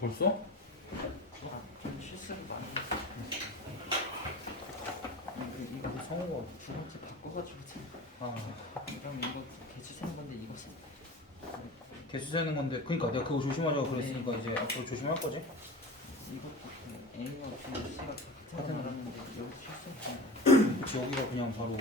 벌써? 좀 실수를 많이 했어. 이거 성우가 두 번째 바꿔가지고 그럼 이거 개수 세는 건데 이거 세. 개수 세는 건데 그러니까 내가 그거 조심하자고 그랬으니까 이제 앞으로 조심할 거지? 이것도 A와 B, C가 같은 거라는데 여기 실수했잖아. 그치 여기가 그냥 바로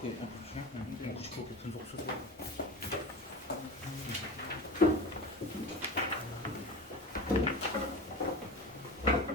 그치? 응. 그치 그렇게 분석 쓰세요.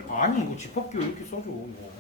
아니 이거 집합기 왜 이렇게 써줘 뭐.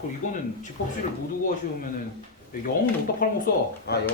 그리고 이거는 집합식을 못 두고 하시면은 0은 어디다 팔아먹 써? 아, 0.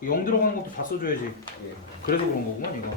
그 0 들어가는 것도 다 써줘야지. 예. 그래서 그런 거구만 얘가.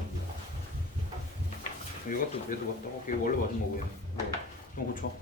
얘가 또 얘도 맞다. 얘 원래 맞은 거고 얘는. 네. 이거 고쳐.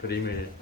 그림을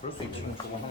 그럴 수 있지 뭐 저거 하나.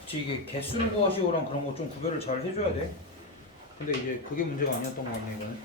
그치 이게 개수를 구하시오랑 그런 거 좀 구별을 잘 해줘야 돼. 근데 이제 그게 문제가 아니었던 거 같네 이거는.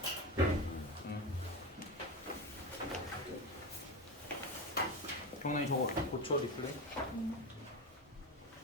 경란이 저거 고쳐 리플레이. 잠깐만.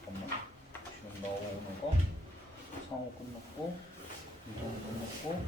지금 나오는 거 상호 끝났고 이동 끝났고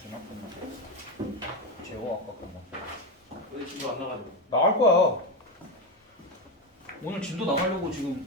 준하 끝났고 제호 아까 끝났고. 왜 진도 안 나가지고 나갈 거야. 오늘 진도 나가려고 지금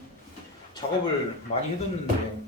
작업을 많이 해뒀는데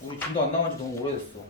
우리 진도 안 나간 지 너무 오래됐어.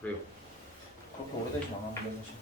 그래요. 그렇게 오래되진 않았는데 사실.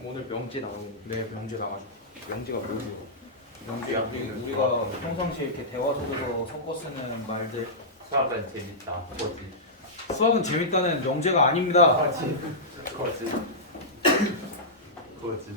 오늘 명제 나오는 네, 명제 나가죠. 명제가 뭐예요? 명제 우리가 평상시에 이렇게 대화 속에서 섞어 쓰는 말들. 수학은 재밌다. 그거지. 수학은 재밌다는 명제가 아닙니다. 그거지. 그거지.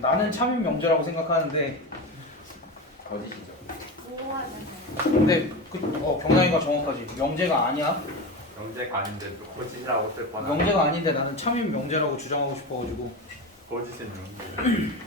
나는 참인 명제라고 생각하는데 거짓이죠. 근데 경남이가 정확하지. 명제가 아니야. 명제가 아닌데 또 거짓이라고 쓸 거나. 명제가 아닌데 나는 참인 명제라고 주장하고 싶어가지고. 거짓은 명제.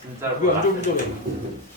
진짜로. 왜 안절부절해?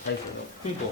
다 있어요. 그니까.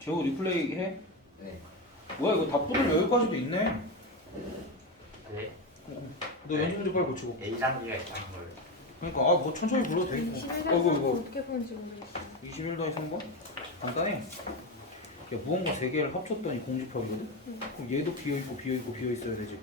제호 리플레이 해? 네. 뭐야 이거 답부들 여기까지도 있네. 네. 너 연습 문제 빨리 고치고. A 단계가 있다는 걸. 그러니까 뭐 천천히 불러도 되겠고. 21번 이거 어떻게 푸는지 모르겠어. 21 더하기 3번? 간단해. 무언가 세 개를 합쳤더니 공집합이거든. 그럼 얘도 비어 있고 비어 있고 비어 있어야 되지.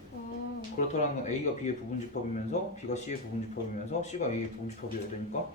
그렇다라는 건 A가 B의 부분집합이면서 B가 C의 부분집합이면서 C가 A의 부분집합이어야 되니까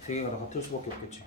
세 개가 다 같을 수밖에 없겠지.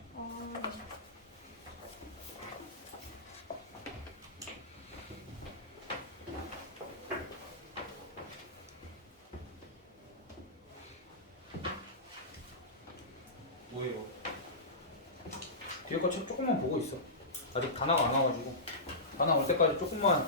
뭐예요? 뒤에 거 책 조금만 보고 있어. 아직 단어가 안 와가지고 단어 올 때까지 조금만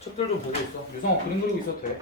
책들 좀 보고 있어. 유성아 그림 그리고 있어도 돼.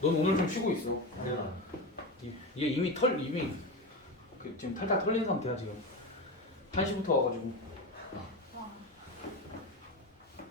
넌 오늘 좀 쉬고 있어. 얘 이미 지금 탈탈 털린 상태야 지금. 1시부터 와가지고.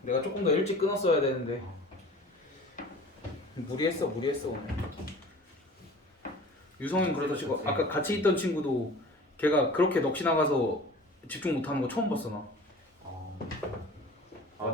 내가 조금 더 일찍 끊었어야 되는데 무리했어 오늘. 유성이는 그래도 지금 아까 같이 있던 친구도 걔가 그렇게 넋이 나가서 집중 못하는 거 처음 봤어 나.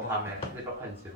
다음에 새벽 1시로.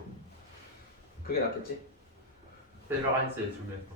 그게 낫겠지? 새벽 1시에 준비했어.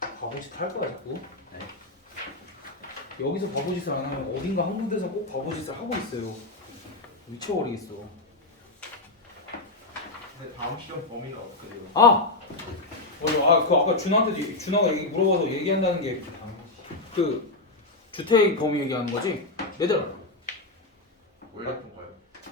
바보짓 할 거야 자꾸. 네. 여기서 바보짓을 안 하면 어딘가 한 군데서 꼭 바보짓을 하고 있어요. 미쳐버리겠어. 근데 다음 시험 범위가 어떻게 돼요? 그 아까 준하가 물어봐서 얘기한다는 게 그 주택 범위 얘기하는 거지? 얘들아 원래 통과요?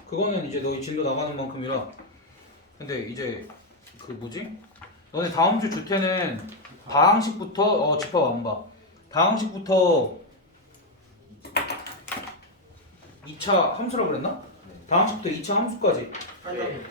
그거는 이제 너희 진도 나가는 만큼이라. 근데 이제 그 뭐지? 너네 다음 주 주태는 다항식부터 집합 안 봐. 다항식부터 2차 함수라고 그랬나? 다음 식부터 2차 함수까지. 8단은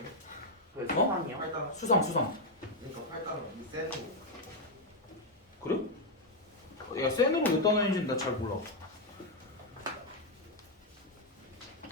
그 어? 수상이요? 8단 수상. 그러니까 8단은 이 센으로 그래? 야 센으로 몇 단원인지는 나 잘 몰라.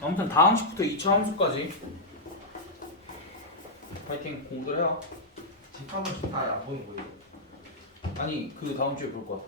아무튼 다음 식부터 2차 함수까지. 파이팅 공부를 해라. 집합은 좋다 안 보는 거예요. 아니 그 다음 주에 볼 거야.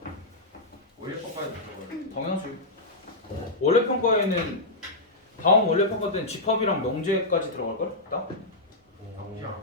원래 법까지 들어가요. 당연하지. 원래 평가에는 다음 원래 평가 때는 집합이랑 명제까지 들어갈 걸? 딱? 그냥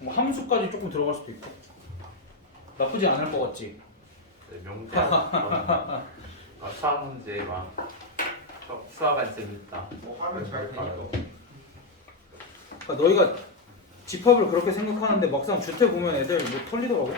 뭐 함수까지 조금 들어갈 수도 있고. 나쁘지 않을 것 같지. 네, 명제. 수학 문제 막 수학은 재밌다. 뭐 하면 잘 되니까. 그러니까 너희가 집합을 그렇게 생각하는데 막상 주태 보면 애들 뭐 털리더라고.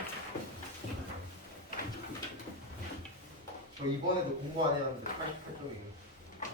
저 이번에도 공부 안 해왔는데 88점이에요.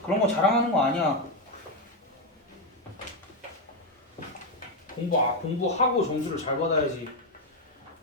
그런 거 자랑하는 거 아니야. 공부하고 점수를 잘 받아야지.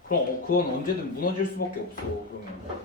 그럼 그건 언제든 무너질 수밖에 없어. 그러면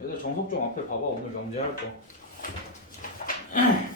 얘들 정석점 앞에 봐봐. 오늘 명제할 거.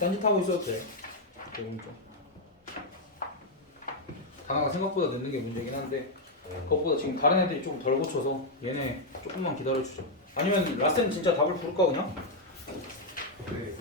딴짓하고 있어도 돼. 조금 좀. 단어가 생각보다 늦는 게 문제긴 한데 그것보다 지금 다른 애들이 조금 덜 고쳐서 얘네 조금만 기다려주자. 아니면 라센 진짜 답을 부를까 그냥? 네.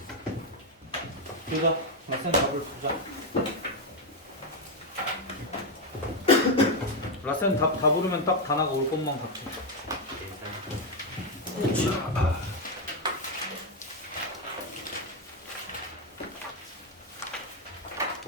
부르자. 라센 답을 부르자. 라센 답 다 부르면 딱 단어가 올 것만 같지.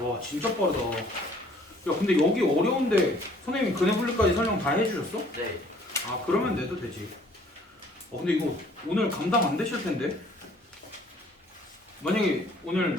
와 진짜 빠르다. 야 근데 여기 어려운데 선생님이 그네블리까지 설명 다 해주셨어? 네. 아 그러면 내도 되지. 근데 이거 오늘 감당 안 되실 텐데. 만약에 오늘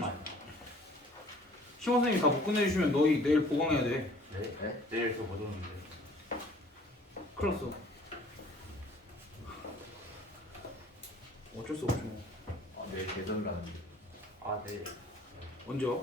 시원 선생님이 다 못 끝내주시면 너희 내일 보강해야 돼. 네. 내일 저 못 오는데. 큰일 났어. 어쩔 수 없지 뭐. 내일 계절 나는데. 아 네. 언제 와?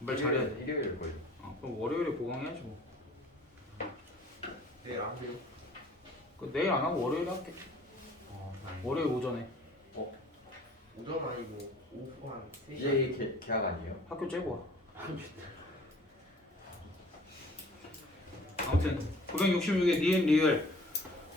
말 잘해야 돼. 일요일 걸요. 그럼 월요일에 보강해야지 뭐. 내일 안 돼요. 내일 안 하고 월요일에 할게. 다행이다. 월요일 오전에. 오전 아니고 오후 한 3시. 이제 계약 아니에요? 학교 째고 와. 아무튼 966의 니은 리을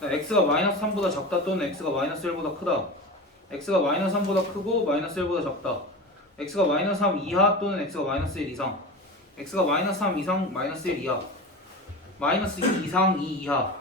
x가 마이너스 3보다 작다 또는 x가 마이너스 1보다 크다. x가 마이너스 3보다 크고 마이너스 1보다 작다. x가 마이너스 3 이하 또는 x가 마이너스 1 이상. x가 마이너스 3 이상 마이너스 1 이하. 마이너스 2 이상 2 이하.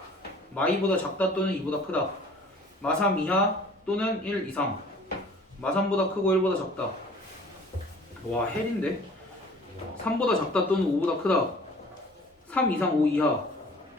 마이보다 작다 또는 2보다 크다. 마3 이하 또는 1 이상. 마3보다 크고 1보다 작다. 와 헬인데? 3보다 작다 또는 5보다 크다. 3 이상 5 이하.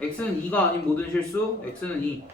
x는 2가 아닌 모든 실수. x는 2.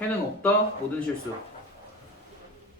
해는 없다. 모든 실수.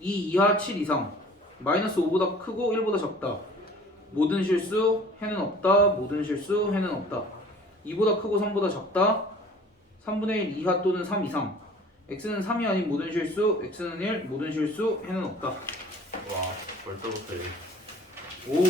2 이하 7 이상. 마이너스 5보다 크고 1보다 작다. 모든 실수. 해는 없다. 모든 실수. 해는 없다. 2보다 크고 3보다 작다. 3분의 1 이하 또는 3 이상. x는 3이 아닌 모든 실수. x는 1. 모든 실수. 해는 없다. 와 벌써부터 이거. 오.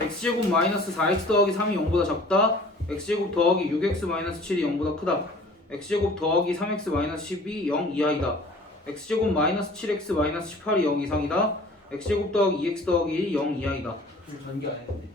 x제곱 마이너스 4x 더하기 3이 0보다 작다. x제곱 더하기 6x 마이너스 7이 0보다 크다. x제곱 더하기 3x 마이너스 10이 0 이하이다. x제곱 마이너스 7x 마이너스 18이 0 이상이다. x제곱 더하기 2x 더하기 1이 0 이하이다. 전개 안 했는데.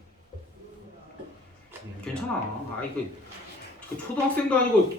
괜찮아. 아이 그 초등학생도 아니고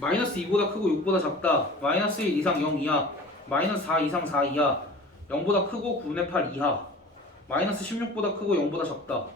마이너스 2보다 크고 6보다 작다. 마이너스 1 이상 0 이하. 마이너스 4 이상 4 이하. 0보다 크고 9분의 8 이하. 마이너스 16보다 크고 0보다 작다.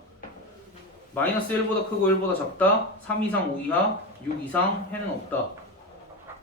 마이너스 1보다 크고 1보다 작다. 3 이상 5 이하. 6 이상 해는 없다.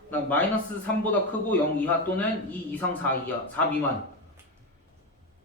그다음 마이너스 3보다 크고 0 이하 또는 2 이상 4 이하. 4 미만.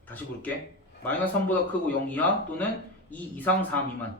다시 볼게. 마이너스 3보다 크고 0 이하 또는 2 이상 4 미만.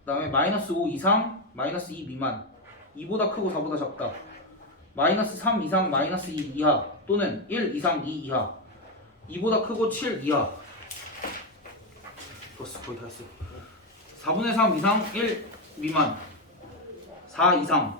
그다음에 마이너스 5 이상 마이너스 2 미만. 2보다 크고 4보다 작다. 마이너스 3 이상 마이너스 2 이하 또는 1 이상 2 이하. 2보다 크고 7 이하. 좋았어. 거의 다 했어. 4분의 3 이상 1 미만. 4 이상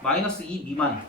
마이너스 2 미만.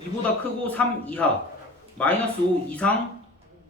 2보다 크고 3 이하. 마이너스 5 이상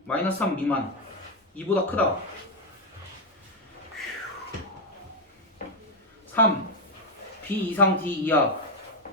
마이너스 3 미만. 2보다 크다. 3 b 이상 d 이하.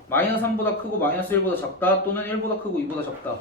마이너스 3보다 크고 마이너스 1보다 작다 또는 1보다 크고 2보다 작다.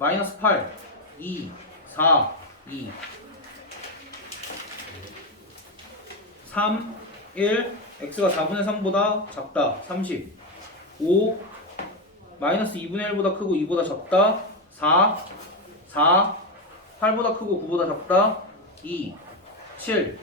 마이너스 8 2 4 2 3 1 x가 4분의 3보다 작다 30 5 마이너스 2분의 1보다 크고 2보다 작다 4 4 8보다 크고 9보다 작다 2 7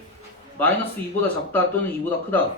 마이너스 2보다 작다 또는 2보다 크다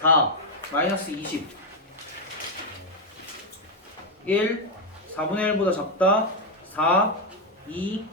4 마이너스 20 1 4분의 1보다 작다 4 2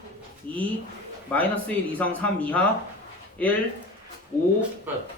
2 마이너스 1 이상 3 이하 1 5 끝.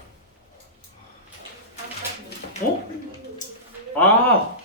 어?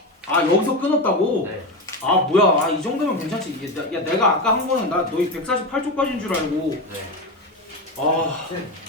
여기서 끊었다고? 네. 아 뭐야 이 정도면 괜찮지 이게 야 내가 아까 한 거는 나 너희 148초까지인 줄 알고 네.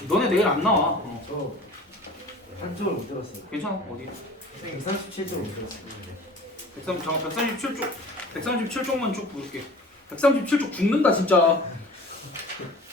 너네 내일 안 나와 저 한쪽을 못 들었어요. 괜찮아 어디 선생님 37쪽을 못 들었어요. 137쪽 137쪽만 쭉 부를게 137쪽 죽는다 진짜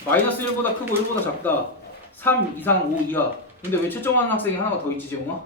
마이너스 1보다 크고 1보다 작다 3 이상 5 이하 근데 왜 채점하는 학생이 하나가 더 있지 재용아?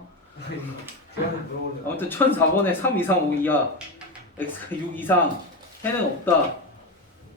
제가 물어보는 아무튼 1004번에 3 이상 5 이하 x가 6 이상 해는 없다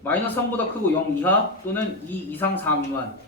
마이너스 3보다 크고 0 이하 또는 2 이상 4 미만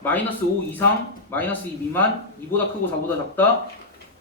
마이너스 5 이상 마이너스 2 미만 2보다 크고 4보다 작다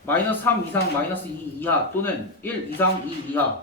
마이너스 3 이상 마이너스 2 이하 또는 1 이상 2 이하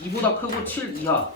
2보다 크고 7 이하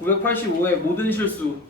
985의 모든 실수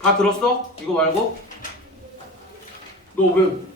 다 들었어? 이거 말고? 너 왜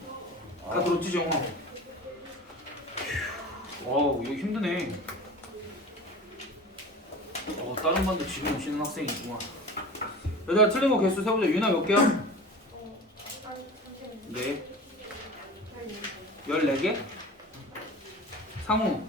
다 들었지 정아? 이거 힘드네 다른 반도 지금 오시는 학생이 있구만 얘들아 틀린 거 개수 세보자 유나 몇 개야? 네 14개? 상우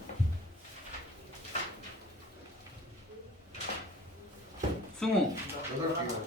승우 8개가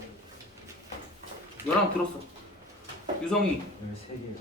11 들었어 유성이 13개.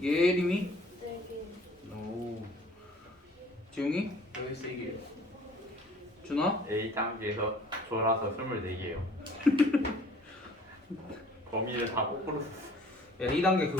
예림이 오 재용이 13개. 준아 A 단계에서 졸아서 24개예요. 범위를 다 거꾸로 썼어. 야 2단계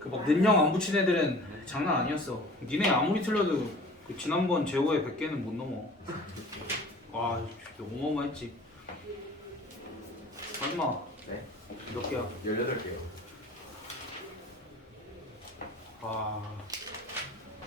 그막 는영 안 붙인 애들은 장난 아니었어 니네 아무리 틀려도 그 지난번 제호의 100개는 못 넘어 와 진짜 어마어마했지 마지막 네. 몇 개야? 18개요.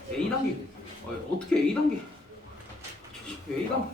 A단계 어떻게 A단계 A단계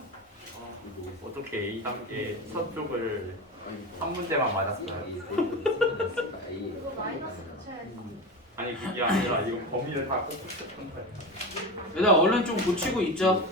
어떻게 A 단계 첫 쪽을 한 문제만 맞았어요. 이거 마이너스 붙여야지. 아니 그게 아니라 이건 범위를 다 거꾸로 썼던 거야. 얘들아 얼른 좀 고치고 있자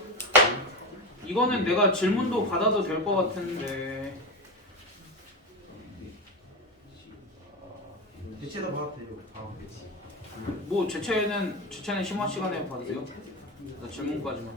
이거는 내가 질문도 받아도 될 것 같은데 대체도 받아도 돼요. 다음 대체. 뭐 제체는 심화 시간에 받으세요? 나 질문까지만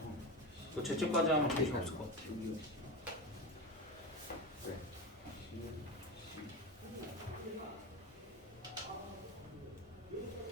너 제체까지 하면 정신 없을 것 같아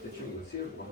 대충 이거 세울 거.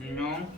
안녕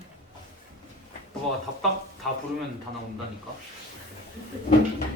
봐봐 답답 다 부르면 다 나온다니까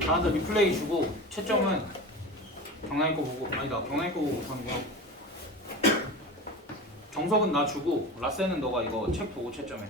다들 리플레이 주고 채점은 경남이 거 보고 아니다 경남이 거 보고 못하는구나 정석은 나 주고 라센은 너가 이거 책 보고 채점해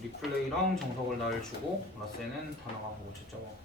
리플레이랑 정석을 날 주고 라센은 단어가 보고 채점하고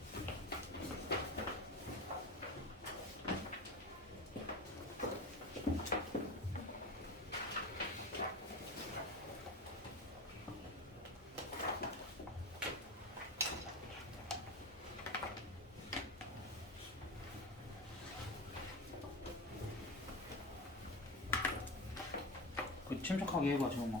침착하게 해봐 재영아.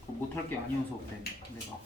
그거 못할 게 아니어서 그래 내가.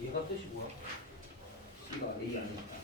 얘가 뜻이 뭐야? C가 A 안에 있다.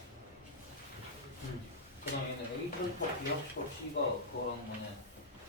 그다음 얘는 A 철법 B 합법 C가 그거라는 거는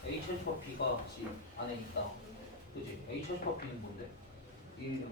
A 철법 B가 C 안에 있다. 그지? A 철법 B는 뭔데? 1이랑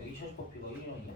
2. A 철법 B가 1이랑 2야.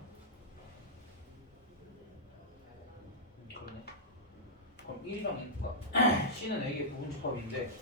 그러네. 그럼 1이랑 2니까 C는 A의 부분집합인데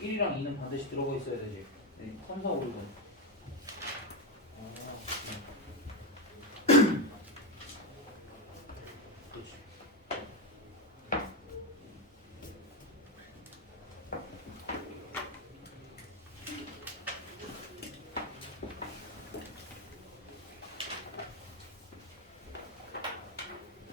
1이랑 2는 반드시 들어가 있어야 되지. 3, 4, 5, 6은 그렇지.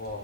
와.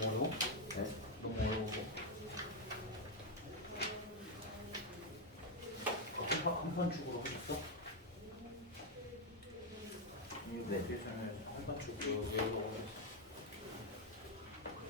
너무 어려워? 네? 너무 어려워. 한판 축으로 하셨어? 네. 한판 축으로 외우고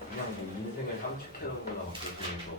그냥 뭐 인생을 함축해놓은 거라고 그러시면서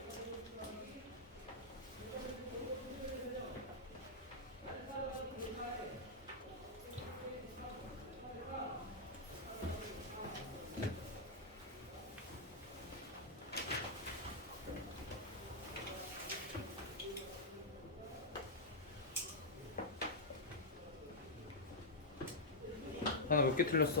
하나 몇 개 틀렸어?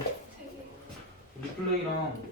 리플레이랑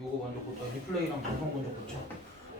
요거 먼저 고쳐. 리플레이랑 정석 먼저 고쳐.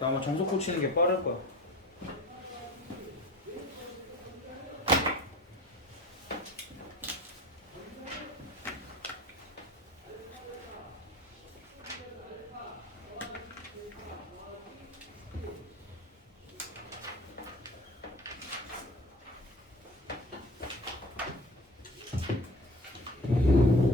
나 아마 정석 고치는 게 빠를 거야.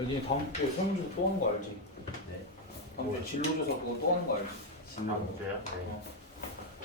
여기 다음 주에 설문조사 또 하는 거 알지? 네. 다음 주에 진로조사 그거 또 하는 거 알지? 다음 주요? 네.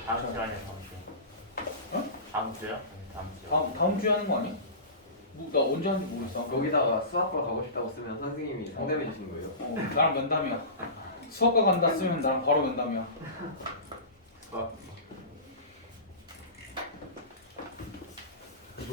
다음 주 아니야 다음 주. 어? 다음 주요? 네, 다음 주. 다음 주에 하는 거 아니야? 뭐, 나 언제 하는지 모르겠어. 거기다가 수학과 가고 싶다고 쓰면 선생님이 상담해 주신 거예요? 나랑 면담이야. 수학과 간다 쓰면 나랑 바로 면담이야. 수학.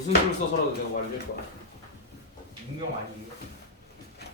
무슨 수를 써서라도 내가 말을 할 거야. 익명 아니에요?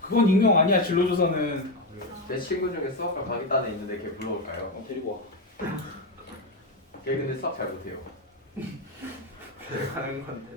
그건 익명 아니야 진로조사는. 제 친구 중에 수학과 가겠다는 애 있는데 걔 불러올까요? 데리고 와. 걔 근데 수학 잘 못해요. 하는 건데.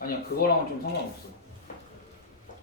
아니야 그거랑은 좀 상관없어.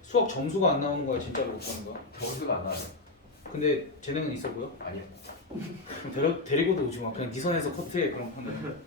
수학 점수가 안 나오는 거야 진짜로 못하는 거야. 점수가 안 나요. 근데 재능은 있어 보여? 아니요. 그럼 데리고도 오지 마. 그냥 네 선에서 커트해 그런 판단.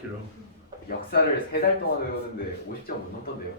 그럼. 역사를 3달 동안 외우는데 50점 못 넘던데요.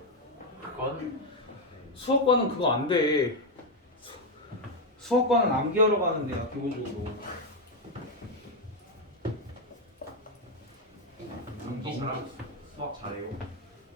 그건 수학과는 그거 안 돼. 수학과는 암기하러 가는 데야 기본적으로. 암기 사람 수학 잘해요.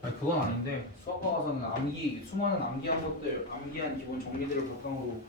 아니 그건 아닌데 수학과 가서는 암기 수많은 암기한 것들 암기한 기본 정리들을 바탕으로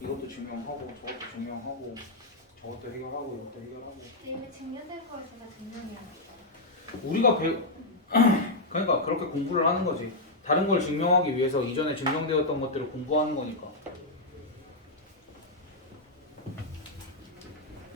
이것도 증명하고 저것도 증명하고 저것도 해결하고 이것도 해결하고. 이미 증명된 거에서 다 증명이야. 우리가 그러니까 그렇게 공부를 하는 거지. 다른 걸 증명하기 위해서 이전에 증명되었던 것들을 공부하는 거니까.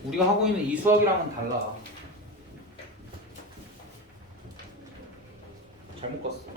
우리가 하고 있는 이 수학이랑은 달라. 잘못 갔어.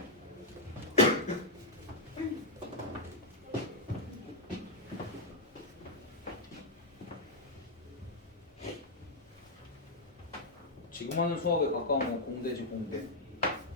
지금 하는 수학에 가까우면 공대지 공대.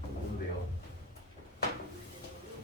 뭔데요?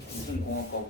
무슨 공학과가.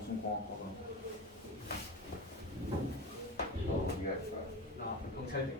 어디가 있어요? 나 경찰대.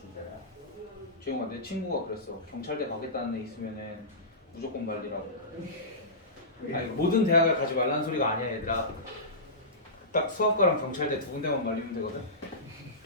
진짜야? 지영아 내 친구가 그랬어. 경찰대 가겠다는 애 있으면은 무조건 말리라고. 아니 모든 대학을 가지 말라는 소리가 아니야 얘들아. 딱 수학과랑 경찰대 두 군데만 말리면 되거든.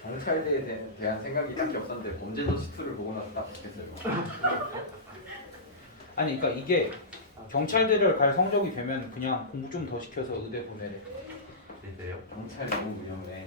경찰대에 대한 생각이 딱히 없었는데 범죄도시 2를 보고 나서 딱 바뀌었어요. 아니 그러니까 이게 경찰대를 갈 성적이 되면 그냥 공부 좀 더 시켜서 의대 보내래. 진짜요? 경찰 너무 무념해.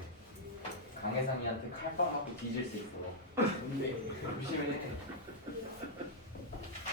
강혜상이한테 칼빵하고 뒤질 수 있어. 근데 조심해.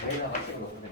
내가 맞추는 거 어떻게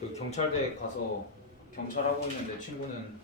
그 경찰대 가서 경찰하고 있는 내 친구는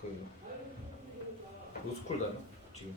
그 로스쿨 다녀 지금.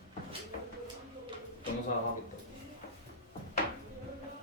변호사 하겠다.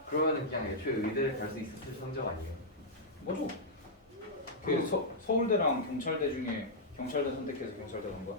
그러면은 그냥 애초에 의대를 갈 수 있었을 성적 아니에요? 뭐죠? 그 서울대랑 경찰대 중에 경찰대 선택해서 경찰대 간 거야?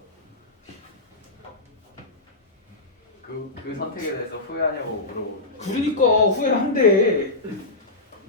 그 선택에 대해서 후회하냐고 물어보고. 그러니까 후회한대.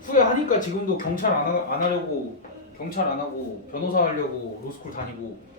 후회하니까 지금도 경찰 안 하려고 경찰 안 하고 변호사 하려고 로스쿨 다니고.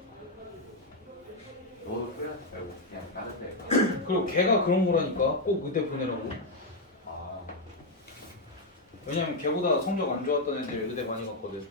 너도 후회하지 말고 그냥 다른 데. 그리고 걔가 그런 거라니까 꼭 의대 보내라고. 아, 왜냐면 걔보다 성적 안 좋았던 애들 의대 많이 갔거든.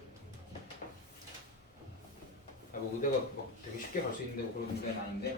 아, 뭐 의대가 막 되게 쉽게 갈 수 있는데 그런 데는 아닌데.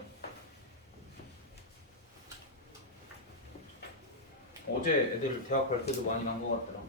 어제 애들 대학 발표도 많이 난 거 같더라.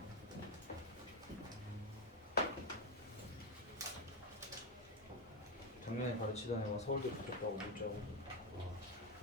작년에 가르치던 애가 서울대 붙었다고 문자 오고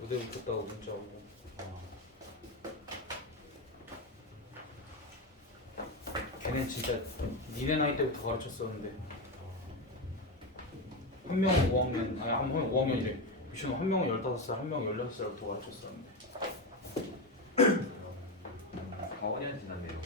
의대 붙었다고 문자 오고. 걔는 진짜 니네 나이 때부터 가르쳤었는데 한 명은 5학년 아니 한 명은 5학년이래. 미션 한 명은 15살 한 명은 16살부터 가르쳤었는데 4~5년 지났네요.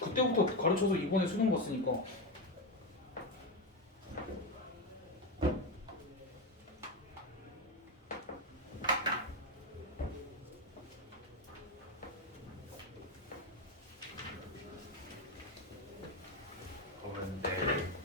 그때부터 가르쳐서 이번에 수능 봤으니까.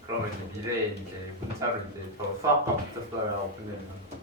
그러면 이제 미래에 이제 문자로 이제 저 수학과 붙였어요. 근데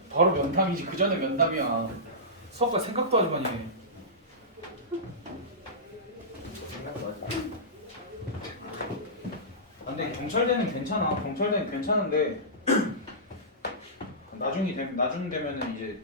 바로 면담이지. 그 전에 면담이야. 수업과 생각도 하지 마니. 생각도 하지. 근데 경찰대는 괜찮아. 경찰대는 괜찮은데 나중 되면은 이제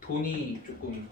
돈이 조금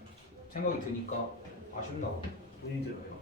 생각이 드니까 아쉽나 봐. 돈이 들어요.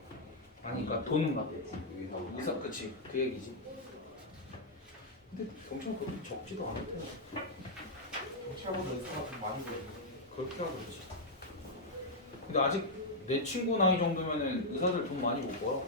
아니 그러니까 돈 의사 의사 그치 그 얘기지. 근데 경찰 그렇게 적지도 않을 때 경찰보다 의사가 좀 많이 들어요. 그렇게 하도 그렇지. 근데 아직 내 친구 나이 정도면은 의사들 돈 많이 못 벌어.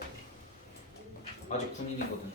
아직 군인이거든.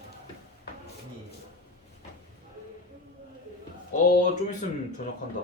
좀 있으면 전역한다.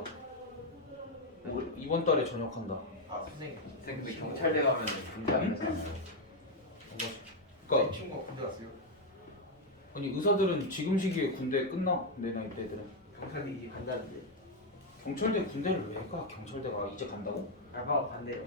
이번 달에 전역한다. 아 선생님. 선생님 근데 경찰대 가면 군대 안 가잖아요. 그러니까 제 친구가 군대 갔어요. 아니 의사들은 지금 시기에 군대 끝나. 내 나이 때들은. 경찰이 이제 간다는데. 경찰대 군대를 왜 가? 경찰대가 이제 간다고? 알바가 반대요.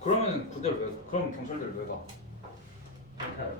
그러면 군대를 왜? 그럼 경찰대를 왜 가? 경찰.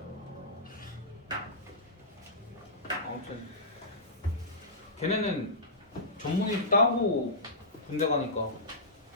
아무튼 걔네는 전문의 따고 군대 가니까.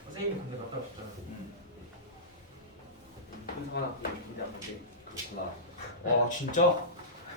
선생님이 군대 갔다 오셨잖아요. 군사관학교 군대 안 가게. 그렇구나. 와 진짜?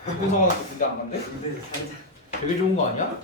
군사관학교 군대 안 간대? 군대에서 살자. 되게 좋은 거 아니야?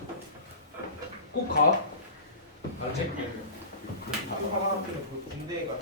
꼭 가. 알지? 군사관학교는 그 군대가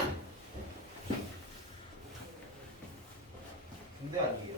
군대 아니에요?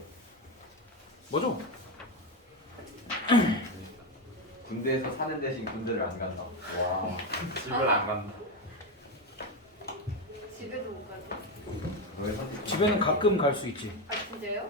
맞아. 군대에서 사는 대신 군대를 안 간다. 와. 집을 안 간다. 집에도 못 가죠. 왜 선택? 집에는 가끔 갈 수 있지. 아 진짜요?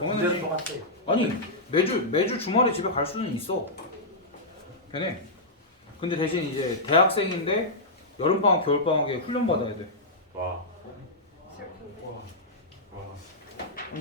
공연은 똑같아요. 아니 매주 주말에 집에 갈 수는 있어. 걔네. 근데 대신 이제 대학생인데 여름 방학 겨울 방학에 훈련 받아야 돼. 와. 슬픈데.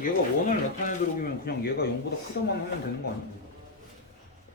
얘가 원을 나타내 들어오면 그냥 얘가 0보다 크다만 하면 되는 거 아니야?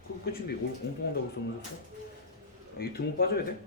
그 끝인데 엉뚱한다고 써놓으셨어? 이 등은 빠져야 돼?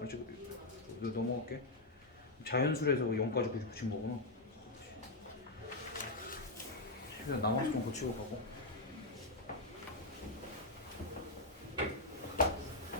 알지? 넘어갈게. 자연술에서 0까지 붙인 거구나. 그냥 나머지 좀 고치고 가고.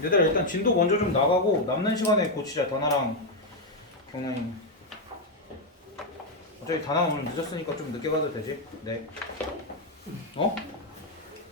얘들아 일단 진도 먼저 좀 나가고 남는 시간에 고치자. 다나랑 경남이. 어차피 다나 오늘 늦었으니까 좀 늦게 가도 되지? 네. 어?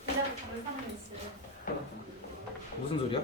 이라도 벌상 있어요. 무슨 소리야?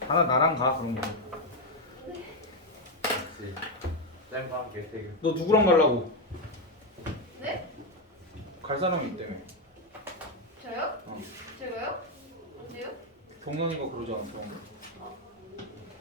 다나 나랑 가 그런 거. 그렇지. 쌤과 함께 퇴근. 너 누구랑 가려고? 네? 갈 사람이 있다며. 저요? 어. 제가요? 언제요? 경남이가 그러지 않더라.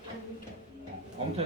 아니 아무튼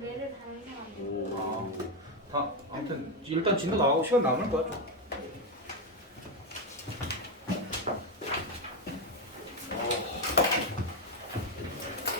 매를 다른 사람. 아무튼 일단 진도 나가고 시간 남을 거야 좀.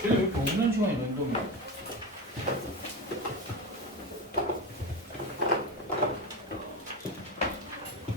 쟤네 왜 이렇게 없는 시간이 랜덤이야?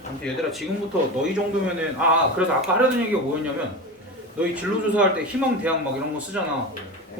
아무튼 얘들아 지금부터 너희 정도면은 그래서 아까 하려던 얘기가 뭐였냐면 너희 진로 조사할 때 희망 대학 막 이런 거 쓰잖아.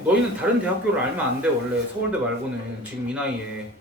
너희는 다른 대학교를 알면 안 돼 원래 서울대 말고는 지금 이 나이에.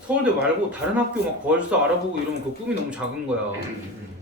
서울대 말고 다른 학교 막 벌써 알아보고 이러면 그 꿈이 너무 작은 거야.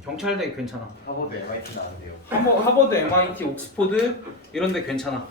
경찰대 괜찮아. 하버드 MIT는 안 돼요. 하버드, MIT, 옥스포드 이런 데 괜찮아.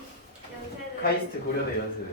연세대. 카이스트 고려대 연세대.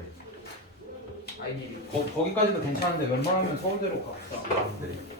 아이디 거기까지도 괜찮은데 웬만하면 서울대로 갑시다.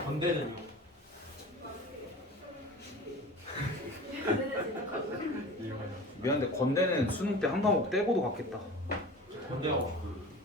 건대는요? 연세대 진짜 커. 미안한데 건대는 수능 때 한 과목 떼고도 갔겠다. 건대가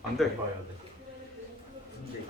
안 돼. 봐야 돼.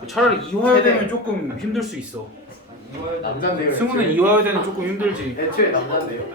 차라리 이화여대면 조금 힘들 수 있어. 남잔데요. 승우는 이화여대는 조금 힘들지. 애초에 남잔데요.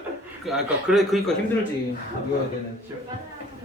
그러니까 힘들지 이화여대는.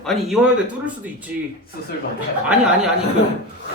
아니 이화여대 뚫을 수도 있지. 수술도 안 돼. 아니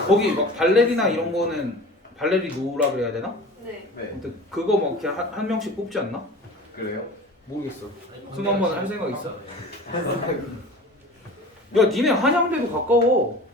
거기 막 발레리나 이런 거는 발레리노라 그래야 되나? 네. 네. 근데 그거 뭐 이렇게 한 명씩 뽑지 않나? 그래요? 모르겠어. 승우 한번 할 생각 있어? 야 니네 한양대도 가까워.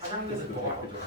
화장실에서 더 가깝죠.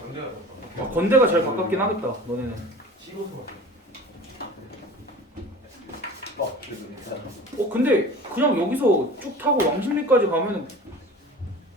건대가 더 가까워. 건대가 제일 가깝긴 하겠다 너네는. 15분. 그래도 괜찮아. 근데 그냥 여기서 쭉 타고 왕십리까지 가면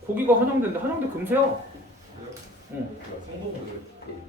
거기가 한양대인데 한양대 금세야. 응. 성동구예요.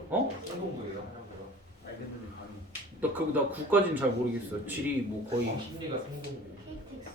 어? 성동구예요. 하나고요. 알겠는데 감이. 나 구까지는 잘 모르겠어. 지리 뭐 거의. 심리가 성동구. KTX.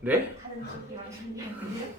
네? 다른 지역이 왕십리였는데.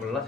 몰라.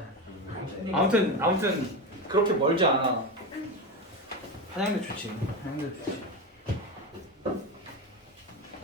아무튼 그렇게 멀지 않아. 한양대 좋지. 한양대 좋지.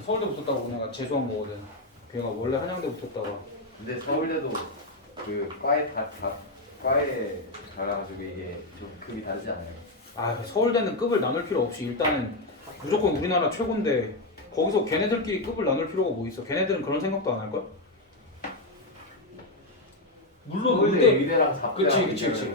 서울대 붙었다고 내가 재수한 거거든. 걔가 원래 한양대 붙었다가. 근데 서울대도 그 과에 달라가지고 이게 좀 급이 다르지 않아요? 서울대는 급을 나눌 필요 없이 일단은 무조건 우리나라 최고인데 거기서 걔네들끼리 급을 나눌 필요가 뭐 있어? 걔네들은 그런 생각도 안 할 걸? 물론 서울대 의대랑 잡대랑 그치.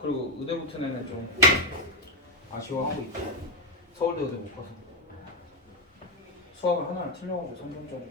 그리고 의대 붙은 애는 좀 아쉬워하고 있다. 서울대 의대 못 가서 수학을 하나를 틀려가고 3점짜리.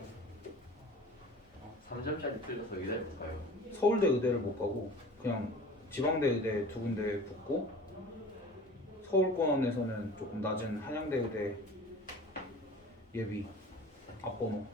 3점짜리 틀려서 의대를 못 가요. 서울대 의대를 못 가고 그냥 지방대 의대 두 군데 붙고 서울권에서는 조금 낮은 한양대 의대 예비 앞번호.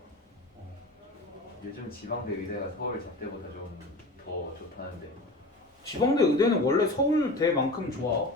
요즘 지방대 의대가 서울 잡대보다 좀 더 좋다는데. 지방대 의대는 원래 서울대만큼 좋아.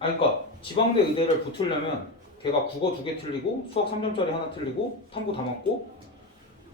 그러니까 지방대 의대를 붙으려면 걔가 국어 2개 틀리고 수학 3점짜리 하나 틀리고 탐구 다 맞고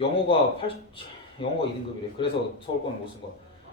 영어가 2등급이래. 그래서 서울권을 못 쓴 거야.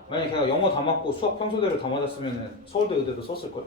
만약에 걔가 영어 다 맞고 수학 평소대로 다 맞았으면 서울대 의대도 썼을 걸.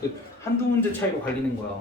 그 한두 문제 차이로 갈리는 거야.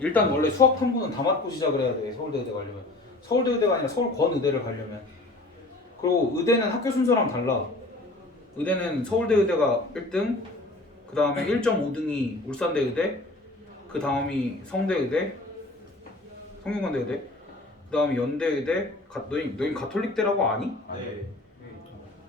일단 원래 수학 탐구는 다 맞고 시작을 해야 돼. 서울대 의대 가려면. 서울대 의대가 아니라 서울권 의대를 가려면. 그리고 의대는 학교 순서랑 달라. 의대는 서울대 의대가 1등, 그 다음에 1.5등이 울산대 의대, 그 다음이 성대 의대, 성균관대 의대, 그 다음이 연대 의대. 너희 가톨릭대라고 아니? 네.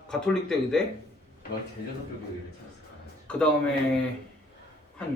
가톨릭대 의대. 너 제주도 쪽에 의대를 찾았을까?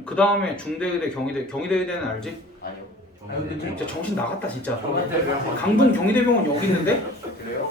그 다음에 중대 의대, 경희대 의대는 알지? 아니요. 아유 근데 진짜 정신 나갔다 진짜. 경희대병원. 강동 경희대병원 여기 있는데? 그래요?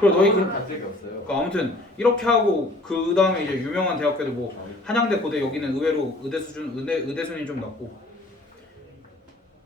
그리고 너희 간 적이 없어요. 그러니까 아무튼 이렇게 하고 그 다음에 이제 유명한 대학교들 뭐 한양대, 고대 여기는 의외로 의대 순위 좀 낮고.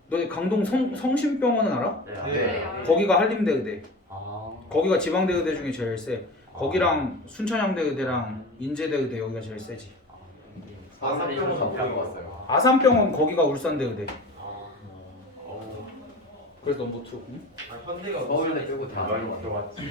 너희 강동 성심병원은 알아? 네. 거기가 한림대 의대. 아. 거기가 지방대 의대 중에 제일 세. 거기랑 순천향대 의대랑 인제대 의대 여기가 제일 세지. 사람들이 다 보고 왔어요. 아산병원 거기가 울산대 의대. 어. 그래서 넘버 2. 응? 아 현대가 서울대 빼고 다 들어갔지.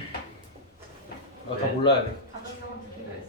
다 몰라야 돼. 네.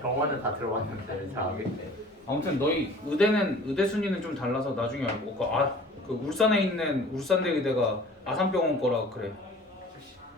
병원은 다 들어봤는데 잘 알겠네. 아무튼 너희 의대 순위는 좀 달라서 나중에 알고. 그 울산에 있는 울산대 의대가 아산병원 거라 그래.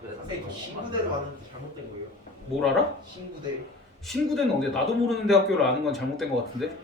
선생님 신구대로 왔는데 잘못된 거예요? 뭘 알아? 신구대. 신구대는 어디? 나도 모르는 대학교를 아는 건 잘못된 것 같은데?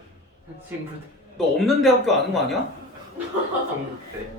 친구들. 너 없는 대학교 아는 거 아니야? 동국대.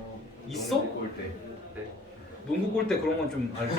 있어? 골대. 네. 농구 골대 그런 건 좀 알지.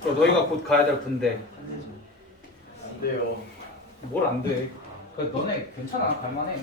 그럼 너희가 곧 가야 될 군대. 안 돼요. 뭘 안 돼? 그 너네 괜찮아, 갈만해.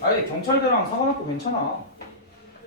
아니 경찰대랑 사관학교 괜찮아.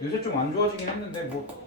요새 좀 안 좋아지긴 했는데 뭐.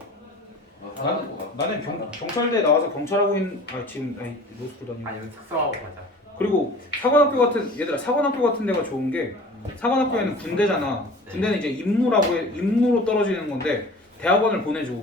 나는 경찰대 나와서 경찰하고 있는 지금 로스쿨 다니고. 아니면 특성하고 가자. 그리고 사관학교 같은 데가 좋은 게 사관학교에는 군대잖아. 군대는 이제 임무로 떨어지는 건데 대학원을 보내줘.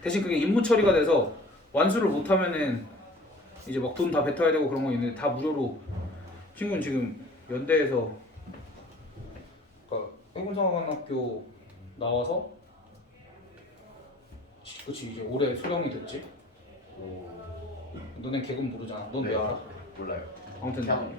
대신 그게 임무 처리가 돼서 완수를 못하면은 이제 막 돈 다 뱉어야 되고 그런 거 있는데 다 무료로. 친구는 지금 연대에서 그러니까 해군사관학교 나와서 그치 이제 올해 소령이 됐지. 너넨 계급 모르잖아. 넌 왜 알아? 몰라요. 아무튼 그냥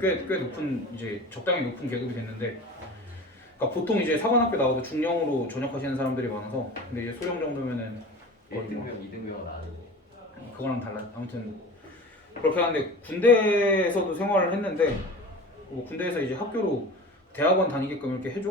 꽤 높은 이제 적당히 높은 계급이 됐는데, 그러니까 보통 이제 사관학교 나와도 중령으로 전역하시는 사람들이 많아서 근데 이제 소령 정도면은 거의 뭐 1등병, 2등병은 아니고. 그거랑 달라. 아무튼 그렇게 하는데 군대에서도 생활을 했는데 뭐 군대에서 이제 학교로 대학원 다니게끔 이렇게 해줘.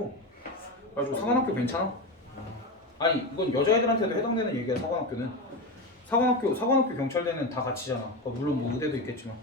그래가지고 사관학교 괜찮아. 아니 이건 여자애들한테도 해당되는 얘기야. 사관학교 경찰대는 다 같이잖아. 물론 뭐 의대도 있겠지만.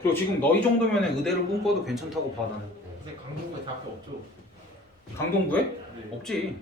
그리고 지금 너희 정도면 의대를 꿈꿔도 괜찮다고 봐 나는. 근데 강동구에 대학교 없죠? 강동구에? 네. 없지.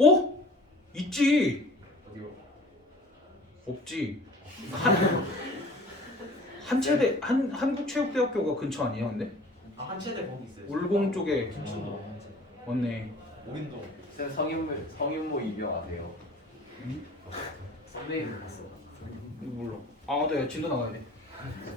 어? 있지. 어디요? 없지. 한국체육대학교가 근처 아니야 근데? 아 한체대 거기 있어요. 울봉 쪽에 춘천도. 맞네. 오린도. 쌤 성윤모 입영 아세요? 선배님 봤어. 이거 몰라. 네 진도 나가야 돼.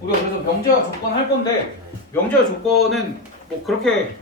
우리가 그래서 명제와 조건 할 건데 명제와 조건은 뭐 그렇게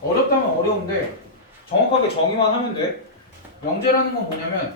어렵다면 어려운데 정확하게 정의만 하면 돼. 명제라는 건 뭐냐면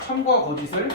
참과 거짓을,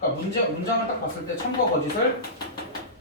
그러니까 문장을 딱 봤을 때 참과 거짓을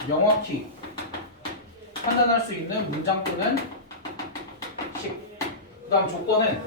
명확히 판단할 수 있는 문장 또는 식. 그다음 조건은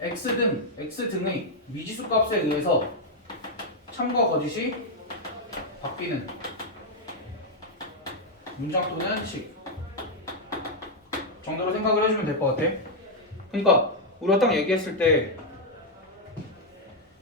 x 등의 미지수 값에 의해서 참과 거짓이 바뀌는 문장 또는 식 정도로 생각을 해주면 될 것 같아. 그러니까 우리가 딱 얘기했을 때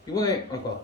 이번에 그러니까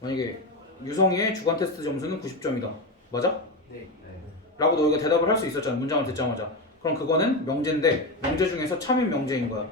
만약에 유성이의 주간 테스트 점수는 90점이다. 맞아? 네. 라고 너희가 대답을 할 수 있었잖아. 문장을 듣자마자. 그럼 그거는 명제인데 명제 중에서 참인 명제인 거야.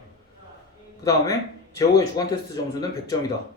그 다음에 제호의 주관 테스트 점수는 100점이다.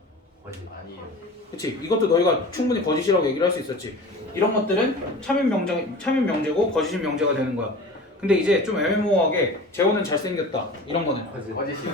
거짓 아니에요. 그치? 이것도 너희가 충분히 거짓이라고 얘기를 할 수 있었지. 이런 것들은 참인 명제고 거짓인 명제가 되는 거야. 근데 이제 좀 애매모호하게 재호는 잘생겼다 이런 거는 거짓이요.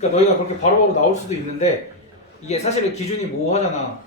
그러니까 너희가 그렇게 바로바로 나올 수도 있는데 이게 사실은 기준이 모호하잖아.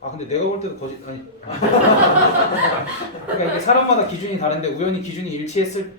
아 근데 내가 볼 때도 거짓 아니 그러니까 이게 사람마다 기준이 다른데 우연히 기준이 일치했나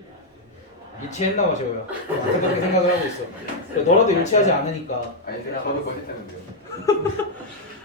봐 재호야. 나도 그렇게 생각을 하고 있어. 그래, 너라도 일치하지 않으니까. 아니 저도 거짓했는데요.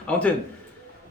아무튼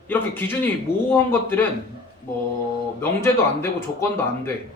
이렇게 기준이 모호한 것들은 뭐 명제도 안 되고 조건도 안 돼.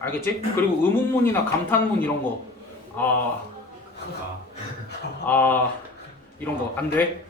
알겠지? 그리고 의문문이나 감탄문 이런 거 이런 거 안 돼.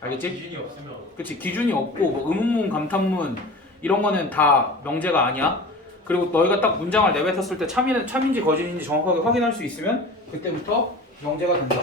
알겠지? 기준이 없으면 그치? 기준이 없고 뭐 의문문, 감탄문 이런 거는 다 명제가 아니야. 그리고 너희가 딱 문장을 내뱉었을 때 참인지 거짓인지 정확하게 확인할 수 있으면 그때부터 명제가 된다.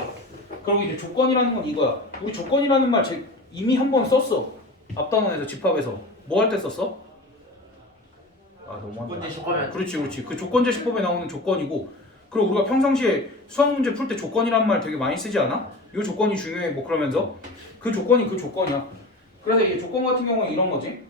그리고 이제 조건이라는 건 이거야. 우리 조건이라는 말 이미 한 번 썼어. 앞단원에서 집합에서 뭐 할 때 썼어? 아 너무한다. 조건제시법에 그렇지. 그 조건제시법에 나오는 조건이고 그리고 우리가 평상시에 수학 문제 풀 때 조건이란 말 되게 많이 쓰지 않아? 이 조건이 중요해 뭐 그러면서 그 조건이 그 조건이야. 그래서 이 조건 같은 경우는 이런 거지.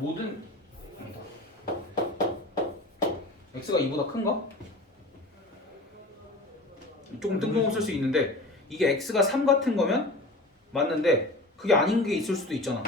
모든 x가 2보다 큰가? 조금 뜬금없을 수 있는데 이게 x가 3 같은 거면 맞는데 그게 아닌 게 있을 수도 있잖아.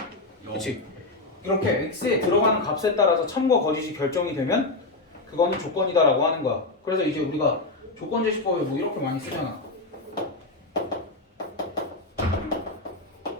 그렇지? 이렇게 x에 들어가는 값에 따라서 참과 거짓이 결정이 되면 그거는 조건이다라고 하는 거야. 그래서 이제 우리가 조건제시법에 뭐 이렇게 많이 쓰잖아.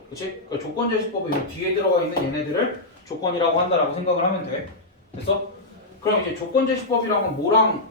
그렇지? 그러니까 조건제시법에 이 뒤에 들어가 있는 얘네들을 조건이라고 한다라고 생각을 하면 돼. 됐어? 그럼 이제 조건제시법이랑은 뭐랑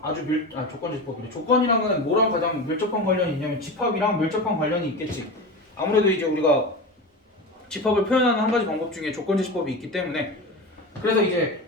조건제시법이래. 조건이랑은 뭐랑 가장 밀접한 관련이 있냐면 집합이랑 밀접한 관련이 있겠지. 아무래도 이제 우리가 집합을 표현하는 한 가지 방법 중에 조건제시법이 있기 때문에 그래서 이제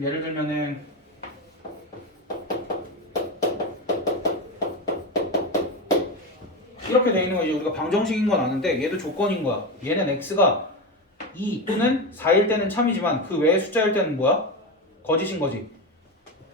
예를 들면은 이렇게 돼 있는 거 이제 우리가 방정식인 건 아는데 얘도 조건인 거야. 얘는 x가 2 또는 4일 때는 참이지만 그 외의 숫자일 때는 뭐야? 거짓인 거지.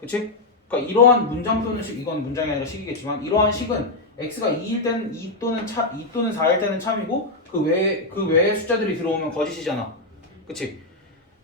그치? 그러니까 이러한 문장 또는 식, 이건 문장이 아니라 식이겠지만 이러한 식은 x가 2일 때는 2 또는 4일 때는 참이고 그 외의 숫자들이 들어오면 거짓이잖아. 그치?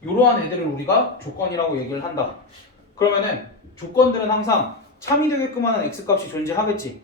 이러한 애들을 우리가 조건이라고 얘기를 한다. 그러면은 조건들은 항상 참이 되게끔 하는 x값이 존재하겠지.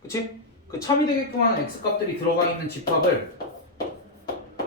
그치? 그 참이 되게끔 하는 x값들이 들어가 있는 집합을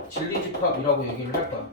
진리집합이라고 얘기를 할 거야.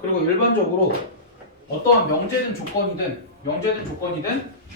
그리고 일반적으로 어떠한 명제든 조건이든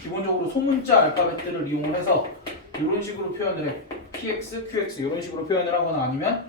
기본적으로 소문자 알파벳들을 이용을 해서 이런 식으로 표현을 해. px, qx 이런 식으로 표현을 하거나 아니면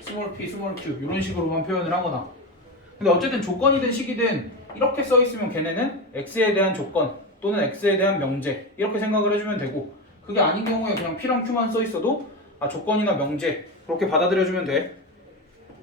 small p, small q 이런 식으로만 표현을 하거나. 근데 어쨌든 조건이든 식이든 이렇게 써 있으면 걔네는 x에 대한 조건 또는 x에 대한 명제 이렇게 생각을 해주면 되고 그게 아닌 경우에 그냥 p랑 q만 써 있어도 조건이나 명제 그렇게 받아들여주면 돼.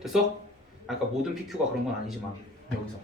됐어? 그러니까 모든 PQ가 그런 건 아니지만 여기서.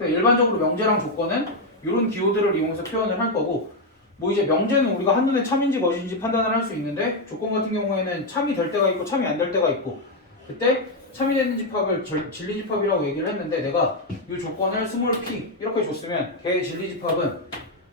일반적으로 명제랑 조건은 이런 기호들을 이용해서 표현을 할 거고 뭐 이제 명제는 우리가 한눈에 참인지 거짓인지 판단을 할 수 있는데 조건 같은 경우에는 참이 될 때가 있고 참이 안 될 때가 있고 그때 참이 되는 집합을 진리집합이라고 얘기를 했는데 내가 이 조건을 스몰 p 이렇게 줬으면 걔의 진리집합은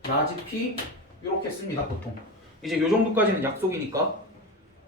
라지 p 이렇게 씁니다 보통. 이제 이 정도까지는 약속이니까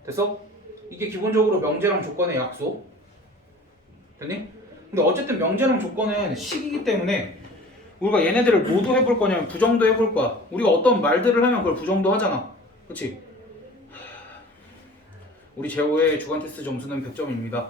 됐어? 이게 기본적으로 명제랑 조건의 약속 됐니? 근데 어쨌든 명제랑 조건은 식이기 때문에 우리가 얘네들을 모두 해볼 거냐면 부정도 해볼 거야. 우리가 어떤 말들을 하면 그걸 부정도 하잖아. 그치? 우리 제호의 주관 테스트 점수는 100점입니다.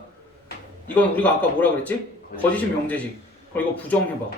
이건 우리가 아까 뭐라 그랬지? 거짓인 명제지. 그럼 이거 부정해봐.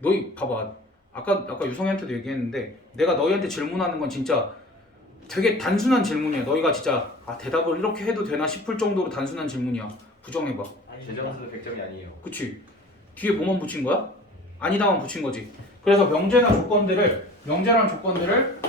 너희 봐봐. 아까 유성이한테도 얘기했는데 내가 너희한테 질문하는 건 진짜 되게 단순한 질문이야. 너희가 진짜 대답을 이렇게 해도 되나 싶을 정도로 단순한 질문이야. 부정해봐. 제 점수도 100점이 아니에요. 그치? 뒤에 뭐만 붙인 거야? 아니다만 붙인 거지. 그래서 명제랑 조건들을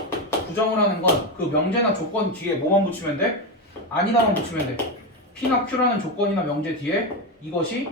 부정을 하는 건 그 명제나 조건 뒤에 뭐만 붙이면 돼? 아니다만 붙이면 돼. P나 Q라는 조건이나 명제 뒤에 이것이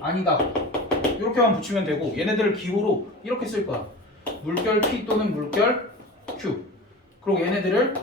아니다 이렇게만 붙이면 되고 얘네들을 기호로 이렇게 쓸 거야. 물결 P 또는 물결 Q. 그리고 얘네들을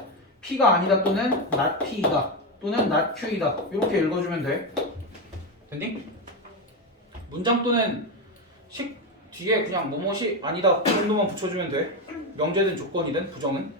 P가 아니다 또는 not P이다 또는 not Q이다. 이렇게 읽어주면 돼. 됐니? 문장 또는 식 뒤에 그냥 뭐뭐이 아니다 그 정도만 붙여주면 돼. 명제든 조건이든 부정은.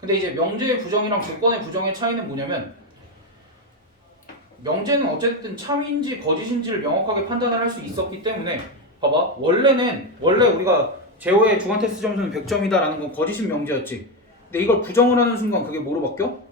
근데 이제 명제의 부정이랑 조건의 부정의 차이는 뭐냐면 명제는 어쨌든 참인지 거짓인지를 명확하게 판단을 할 수 있었기 때문에 봐봐 원래 우리가 제호의 중간 테스트 점수는 100점이다라는 건 거짓인 명제였지. 근데 이걸 부정을 하는 순간 그게 뭐로 바뀌어?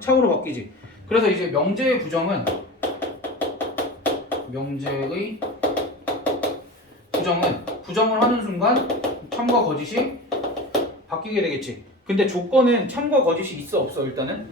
참으로 바뀌지. 그래서 이제 명제의 부정은 부정을 하는 순간 참과 거짓이 바뀌게 되겠지. 근데 조건은 참과 거짓이 있어 없어 일단은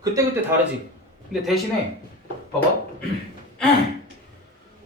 그때 다르지. 근데 대신에 봐봐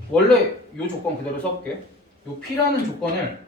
원래 요 조건 그대로 써볼게. 요 P라는 조건을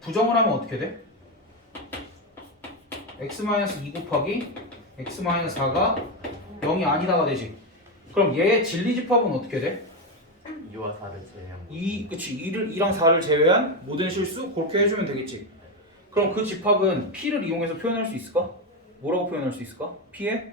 부정을 하면 어떻게 돼? x-2 곱하기 x-4가 0이 아니다가 되지. 그럼 얘의 진리집합은 어떻게 돼? 2와 4를 제외한 거. 그치 2랑 4를 제외한 모든 실수 그렇게 해주면 되겠지. 그럼 그 집합은 P를 이용해서 표현할 수 있을까? 뭐라고 표현할 수 있을까? P의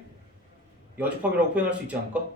여집합이라고 표현할 수 있지 않을까?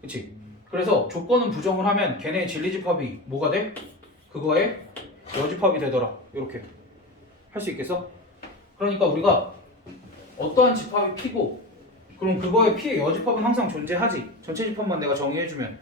그치? 그래서 조건은 부정을 하면 걔네의 진리집합이 뭐가 돼? 그거의 여집합이 되더라. 이렇게 할 수 있겠어? 그러니까 우리가 어떠한 집합이 P고 그럼 그거의 P의 여집합은 항상 존재하지. 전체 집합만 내가 정의해주면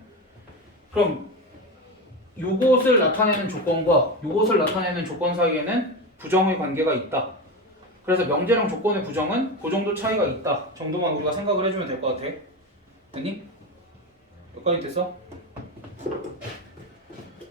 그럼 요것을 나타내는 조건과 요것을 나타내는 조건 사이에는 부정의 관계가 있다. 그래서 명제랑 조건의 부정은 그 정도 차이가 있다 정도만 우리가 생각을 해주면 될 것 같아. 됐니? 여기까지 됐어?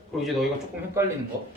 그리고 이제 너희가 조금 헷갈리는 거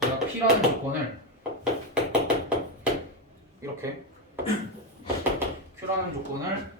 내가 P라는 조건을 이렇게 Q라는 조건을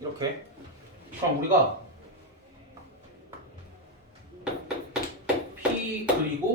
이렇게 그럼 우리가 P 그리고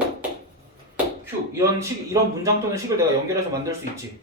Q 이런 문장 또는 식을 내가 연결해서 만들 수 있지.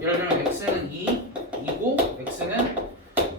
예를 들면 x는 2이고 x는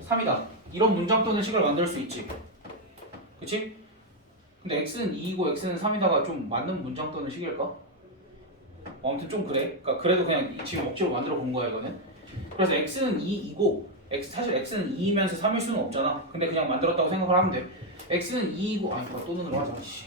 3이다. 이런 문장 또는 식을 만들 수 있지. 그치? 근데 x는 2이고 x는 3이다가 좀 맞는 문장 또는 식일까? 아무튼 좀 그래. 그러니까 그래도 그냥 지금 억지로 만들어 본 거야 이거는. 그래서 x는 2이고 사실 x는 2이면서 3일 수는 없잖아. 근데 그냥 만들었다고 생각을 하면 돼. x는 2이고 아니 또 눈으로 하자. 씨.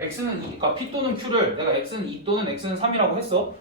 x는 2, 그러니까 p 또는 q를 내가 x는 2 또는 x는 3이라고 했어.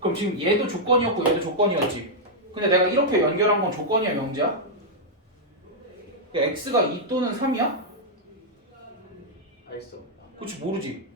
그럼 지금 얘도 조건이었고 얘도 조건이었지. 근데 내가 이렇게 연결한 건 조건이야 명제야? x가 2 또는 3이야? 알겠어. 그렇지 모르지.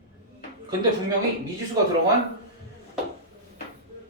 근데 분명히 미지수가 들어간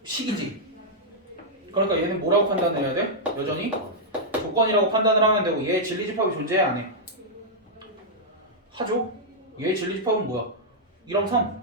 식이지. 그러니까 얘는 뭐라고 판단해야 돼? 여전히 조건이라고 판단을 하면 되고 얘의 진리집합이 존재해 안 해? 하죠? 얘의 진리집합은 뭐야? 2랑 3.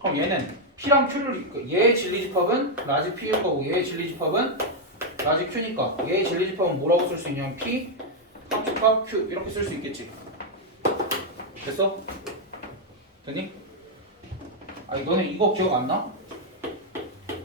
그럼 얘는 P랑 Q를 얘의 진리집합은 라지 P일 거고 얘의 진리집합은 라지 Q니까 얘의 진리집합은 뭐라고 쓸 수 있냐면 P 합집합 Q 이렇게 쓸 수 있겠지. 됐어? 됐니? 아니 너네 이거 기억 안 나?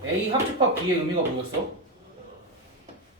A 합집합 B의 의미가 뭐였어?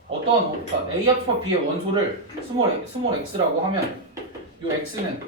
그러니까 A 합집합 B의 원소를 스몰 x라고 하면 요 x는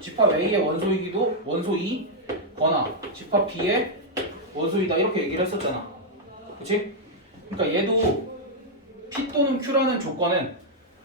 집합 A의 원소이기도 원소이거나 집합 B의 원소이다 이렇게 얘기를 했었잖아. 그치? 그러니까 얘도 P 또는 Q라는 조건은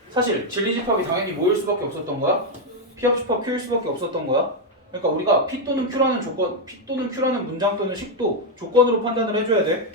사실 진리집합이 당연히 뭐일 수밖에 없었던 거야? P 합집합 Q일 수밖에 없었던 거야. 그러니까 우리가 P 또는 Q라는 조건, P 또는 Q라는 문장 또는 식도 조건으로 판단을 해줘야 돼.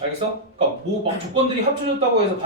알겠어? 그러니까 뭐 막 조건들이 합쳐졌다고 해서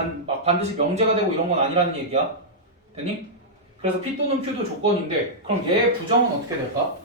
반드시 명제가 되고 이런 건 아니라는 얘기야. 됐니? 그래서 P 또는 Q도 조건인데 그럼 얘의 부정은 어떻게 될까?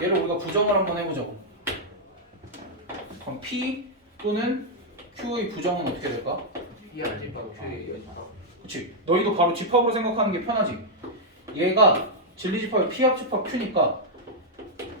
얘를 우리가 부정을 한번 해보자고. 그럼 P 또는 Q의 부정은 어떻게 될까? P 알집하고 Q의 여집합. 그치? 너희도 바로 집합으로 생각하는 게 편하지. 얘가 진리집합이 P 합집합 Q니까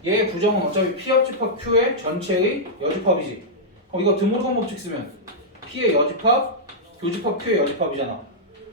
얘의 부정은 어차피 P 합집합 Q의 전체의 여집합이지. 그럼 이거 드모르건 법칙 쓰면 P의 여집합, 교집합 Q의 여집합이잖아.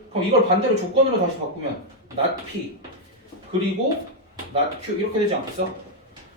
그럼 이걸 반대로 조건으로 다시 바꾸면 not P 그리고 not Q 이렇게 되지 않겠어?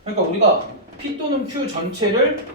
그러니까 우리가 P 또는 Q 전체를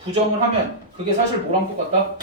부정을 하면 그게 사실 뭐랑 똑같다?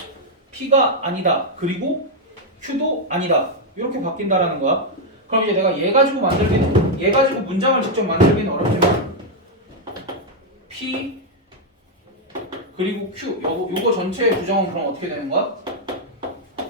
P가 아니다. 그리고 Q도 아니다. 이렇게 바뀐다라는 거야. 그럼 이제 내가 얘 가지고 문장을 직접 만들기는 어렵지만 P 그리고 Q 요거 전체의 부정은 그럼 어떻게 되는 거야?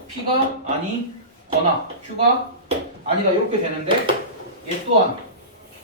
P가 아니거나 Q가 아니다 이렇게 되는데 얘 또한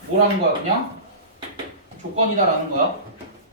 뭐라는 거야? 그냥 조건이다라는 거야.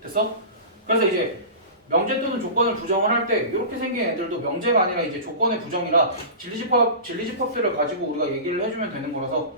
됐어? 그래서 이제 명제 또는 조건을 부정을 할 때 이렇게 생긴 애들도 명제가 아니라 이제 조건의 부정이라 진리집합들을 가지고 우리가 얘기를 해주면 되는 거라서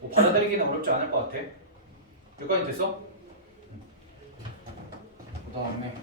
뭐 받아들이기는 어렵지 않을 것 같아. 여기까지 됐어? 그 다음에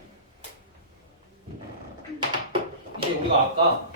이제 우리가 아까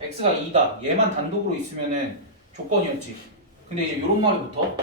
x가 2다 얘만 단독으로 있으면은 조건이었지. 근데 이제 이런 말이 붙어.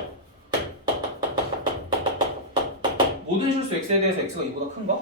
모든 실수 x에 대해서 x가 2보다 큰가?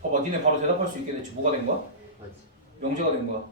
봐봐, 니네 바로 대답할 수 있게 됐지. 뭐가 된 거야? 명제가 된 거야.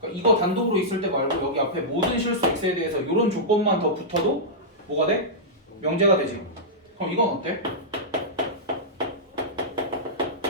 그러니까 이거 단독으로 있을 때 말고 여기 앞에 모든 실수 x에 대해서 이런 조건만 더 붙어도 뭐가 돼? 명제가 되지. 그럼 이건 어때?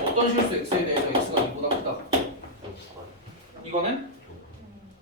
어떤 실수 x에 대해서 x가 2보다 크다. 이거는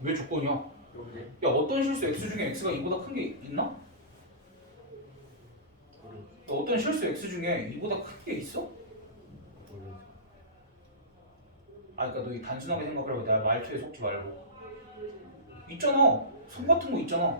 왜 조건이야? 야, 어떤 실수 x 중에 x가 2보다 큰 게 있나? 어떤 실수 x 중에 2보다 큰 게 있어? 아, 그러니까 너 단순하게 생각해봐. 내가 말투에 속지 말고. 있잖아. 성 같은 거 있잖아.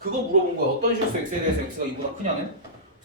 그거 물어본 거야. 어떤 실수 x에 대해서 x가 2보다 크냐는?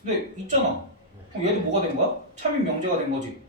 근데 있잖아. 그럼 얘도 뭐가 된 거야? 참인 명제가 된 거지.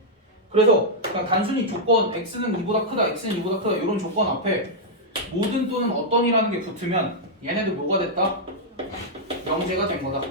그래서 그냥 단순히 조건 x는 2보다 크다, x는 2보다 크다 이런 조건 앞에 모든 또는 어떤이라는 게 붙으면 얘네도 뭐가 됐다? 명제가 된 거다.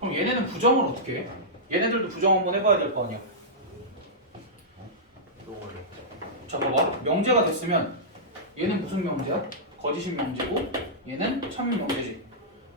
그럼 얘네는 부정을 어떻게 해? 얘네들도 부정 한번 해봐야 될 거 아니야. 자, 봐봐. 명제가 됐으면 얘는 무슨 명제야? 거짓인 명제고 얘는 참인 명제지.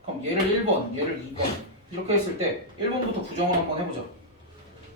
그럼 얘를 1번, 얘를 2번 이렇게 했을 때 1번부터 부정을 한번 해보자.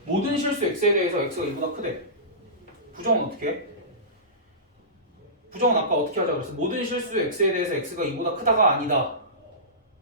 모든 실수 x에 대해서 x가 2보다 크대. 부정은 어떻게 해? 부정은 아까 어떻게 하자 그랬어? 모든 실수 x에 대해서 x가 2보다 크다가 아니다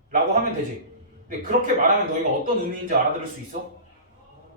라고 하면 되지. 근데 그렇게 말하면 너희가 어떤 의미인지 알아들을 수 있어?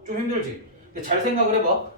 좀 힘들지? 근데 잘 생각을 해봐.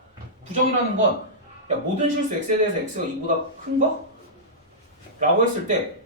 부정이라는 건 야, 모든 실수 x에 대해서 x가 2보다 큰가? 라고 했을 때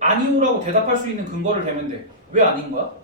아니오라고 대답할 수 있는 근거를 대면 돼. 왜 아닌 거야?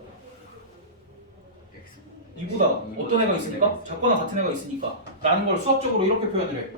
2보다 어떤 애가 있으니까? 작거나 같은 애가 있으니까 라는 걸 수학적으로 이렇게 표현을 해.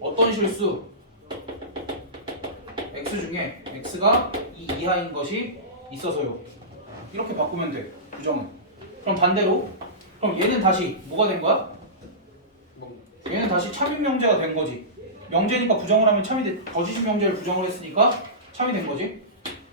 어떤 실수 x 중에 x가 2 이하인 것이 있어서요. 이렇게 바꾸면 돼. 부정은. 그럼 반대로 그럼 얘는 다시 뭐가 된 거야? 얘는 다시 참인 명제가 된 거지. 명제니까 부정을 하면 참이 돼. 거짓인 명제를 부정을 했으니까 참이 된 거지.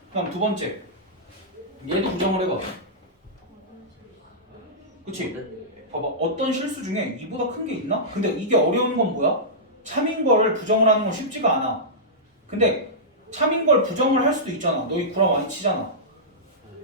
그다음 두 번째 얘도 부정을 해봐. 그치? 봐봐. 어떤 실수 중에 이보다 큰 게 있나? 근데 이게 어려운 건 뭐야? 참인 거를 부정을 하는 건 쉽지가 않아. 근데 참인 걸 부정을 할 수도 있잖아. 너희 구라 많이 치잖아.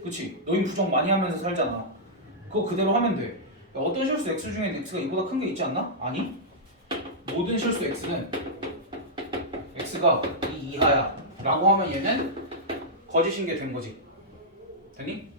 그치? 너희 부정 많이 하면서 살잖아. 그거 그대로 하면 돼. 야, 어떤 실수 x 중에 x가 이보다 큰 게 있지 않나? 아니. 모든 실수 x는 x가 2 이하야 라고 하면 얘는 거짓인 게 된 거지. 되니?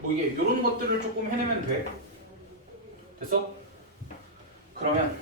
뭐 이게 이런 것들을 조금 해내면 돼. 됐어? 그러면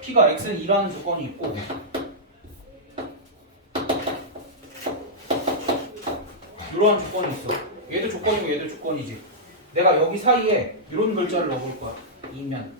P가 x는 2라는 조건이 있고 이러한 조건이 있어. 얘도 조건이고 얘도 조건이지. 내가 여기 사이에 이런 글자를 넣어볼 거야. 2면.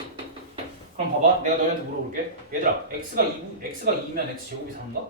그럼 봐봐. 내가 너희한테 물어볼게. 얘들아, x가 2면 x 제곱이 4인가?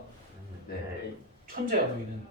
네. 천재야 너희는.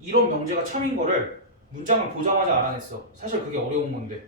이런 명제가 참인 거를 문장을 보자마자 알아냈어. 사실 그게 어려운 건데.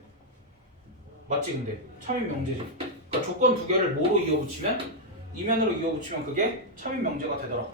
맞지 근데? 참인 명제지. 그러니까 조건 두 개를 뭐로 이어붙이면? 2면으로 이어붙이면 그게 참인 명제가 되더라.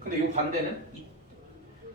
근데 이 반대는?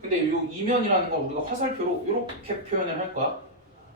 근데 이 2면이라는 걸 우리가 화살표로 이렇게 표현을 할 거야.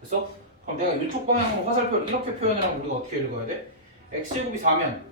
됐어? 그럼 내가 이쪽 방향으로 화살표를 이렇게 표현을 하면 우리가 어떻게 읽어야 돼? x제곱이 4면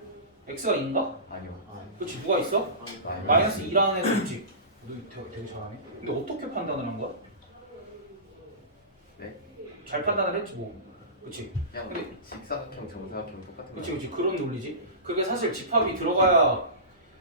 x가 2인가? 아니요. 그렇지. 누가 있어? 마이너스 2라는 애도 있지. 너 되게 잘하네. 근데 어떻게 판단을 한 거야? 네? 잘 판단을 했지 뭐. 그렇지. 그냥 근데 직사각형, 정사각형 똑같은 거. 그렇지 그런 논리지. 그게 사실 집합이 들어가야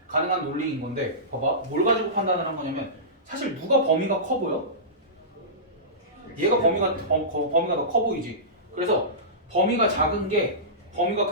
가능한 논리인 건데 봐봐. 뭘 가지고 판단을 한 거냐면 사실 누가 범위가 커 보여? 얘가 범위가 더 커 보이지. 그래서 범위가 작은 게 범위가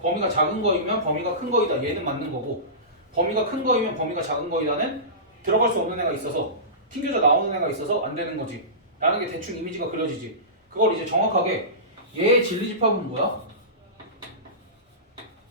범위가 작은 거이면 범위가 큰 거이다. 얘는 맞는 거고 범위가 큰 거이면 범위가 작은 거이다는 들어갈 수 없는 애가 있어서 튕겨져 나오는 애가 있어서 안 되는 거지. 라는 게 대충 이미지가 그려지지. 그걸 이제 정확하게 얘의 진리집합은 뭐야?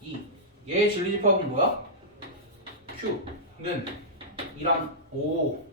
2. 얘의 진리집합은 뭐야? Q는 2랑 5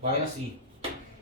마이너스 2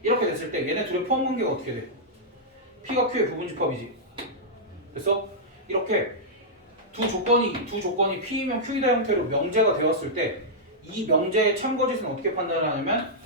이렇게 됐을 때 얘네 둘의 포함 관계가 어떻게 돼? P가 Q의 부분집합이지. 그래서 이렇게 두 조건이 P이면 Q이다 형태로 명제가 되었을 때 이 명제의 참거짓은 어떻게 판단을 하냐면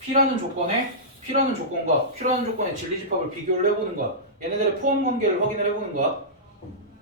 P라는 조건과 Q라는 조건의 진리집합을 비교를 해보는 거야. 얘네들의 포함 관계를 확인을 해보는 거야.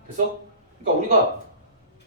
됐어? 그러니까 우리가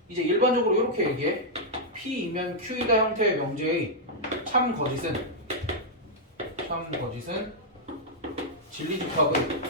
이제 일반적으로 이렇게 얘기해. P이면 Q이다 형태의 명제의 참거짓은 진리집합을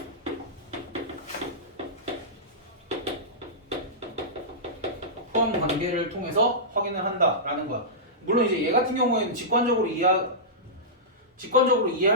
포함 관계를 통해서 확인을 한다라는 거야. 물론 이제 얘 같은 경우에는 직관적으로 이해할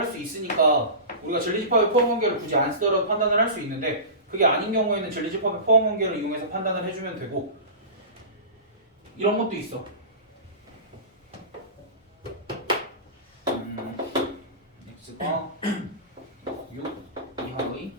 수 있으니까 우리가 진리집합의 포함 관계를 굳이 안 쓰더라도 판단을 할 수 있는데 그게 아닌 경우에는 진리집합의 포함 관계를 이용해서 판단을 해주면 되고 이런 것도 있어. x가 6 이하의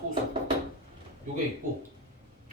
소수 요게 있고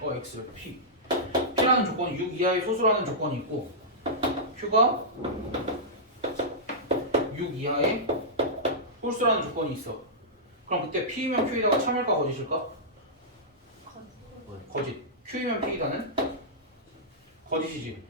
x P라는 조건이 6 이하의 소수라는 조건이 있고 Q가 6 이하의 홀수라는 조건이 있어. 그럼 그때 P이면 Q이다가 참일까 거짓일까? 거짓. Q이면 P이다는 거짓이지.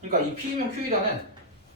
그러니까 이 P이면 Q이다는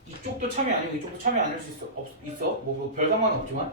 이쪽도 참이 아니고 이쪽도 참이 아닐 수 있어. 뭐 별 상관은 없지만.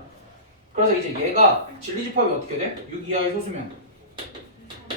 그래서 이제 얘가 진리집합이 어떻게 돼? 6 이하의 소수면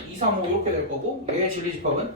2, 3, 5 이렇게 될 거고 얘의 진리집합은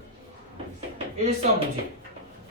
1, 3, 5지.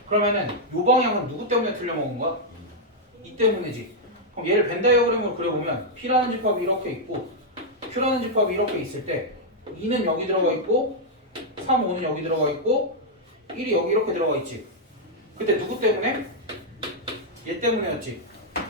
그러면은 요 방향은 누구 때문에 틀려먹은 거야? 이 때문이지. 그럼 얘를 벤 다이어그램으로 그려보면 P라는 집합이 이렇게 있고 Q라는 집합이 이렇게 있을 때 2는 여기 들어가 있고 3, 5는 여기 들어가 있고 1이 여기 이렇게 들어가 있지. 그때 누구 때문에? 얘 때문에였지.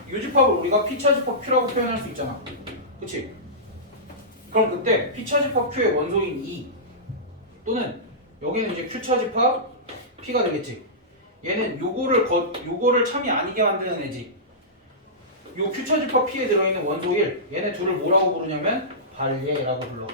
이 집합을 우리가 P차집합 Q라고 표현할 수 있잖아. 그치? 그럼 그때 P차집합 Q의 원소인 2 또는 여기는 이제 Q차집합 P가 되겠지. 얘는 요거를 참이 아니게 만드는 애지. 요 Q차집합 P에 들어있는 원소 1 얘네 둘을 뭐라고 부르냐면 발예라고 불러.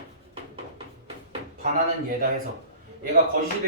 반하는 얘다 해서 얘가 거짓이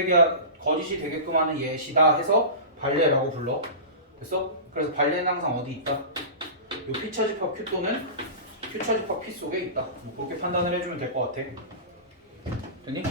되게끔 하는 예시다 해서 발예라고 불러. 됐어? 그래서 발예는 항상 어디 있다? 요 P차집합 Q 또는 Q차집합 P 속에 있다. 뭐 그렇게 판단을 해주면 될 것 같아. 됐니?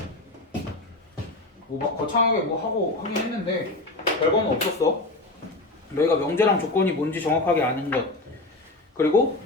뭐 막 거창하게 뭐 하고 하긴 했는데 별거는 없었어. 너희가 명제랑 조건이 뭔지 정확하게 아는 것, 그리고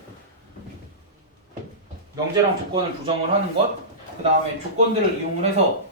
명제랑 조건을 부정을 하는 것, 그 다음에 조건들을 이용을 해서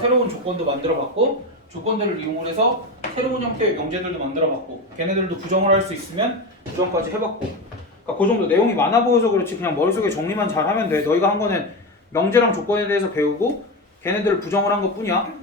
새로운 조건도 만들어봤고 조건들을 이용을 해서 새로운 형태의 명제들도 만들어봤고 걔네들도 부정을 할 수 있으면 부정까지 해봤고. 그러니까 그 정도 내용이 많아 보여서 그렇지 그냥 머릿속에 정리만 잘하면 돼. 너희가 한 거는 명제랑 조건에 대해서 배우고 걔네들을 부정을 한 것뿐이야.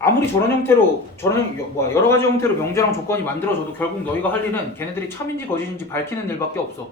아무리 여러 가지 형태로 명제랑 조건이 만들어져도 결국 너희가 할 일은 걔네들이 참인지 거짓인지 밝히는 일밖에 없어.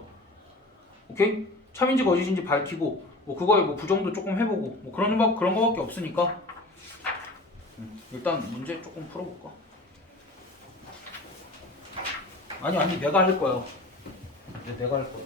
오케이? 참인지 거짓인지 밝히고 뭐 그거에 뭐 부정도 조금 해보고 뭐 그런 거밖에 없으니까 일단 문제 조금 풀어볼까? 아니 내가 할 거야. 내가 할 거야.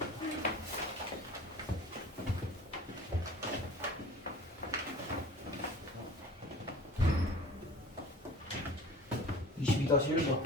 22-1번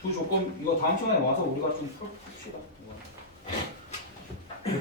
두 조건 이거 다음 시간에 와서 우리가 좀 풉시다.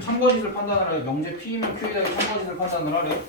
참거짓을 판단을 하래. 명제 P이면 Q에다가 참거짓을 판단을 하래.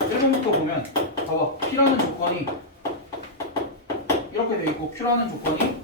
1번부터 보면 봐봐. P라는 조건이 이렇게 돼 있고 Q라는 조건이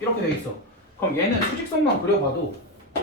이렇게 돼 있어. 그럼 얘는 수직선만 그려봐도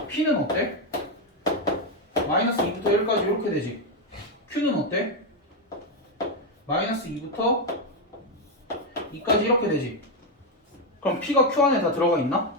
P는 어때? 마이너스 2부터 1까지 이렇게 되지. Q는 어때? 마이너스 2부터 2까지 이렇게 되지. 그럼 P가 Q 안에 다 들어가 있나?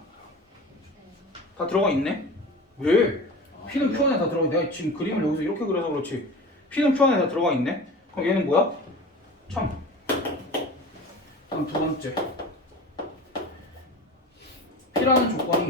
다 들어가 있네? 왜? P는 Q 안에 다 들어가 있네. 내가 지금 그림을 여기서 이렇게 그려서 그렇지. P는 Q 안에 다 들어가 있네? 그럼 얘는 뭐야? 참. 그럼 두 번째. P라는 조건이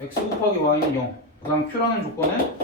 x 곱하기 y는 0, 그 다음 Q라는 조건은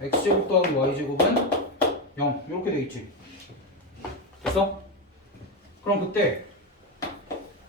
x제곱 더하기 y제곱은 0 이렇게 돼 있지. 됐어? 그럼 그때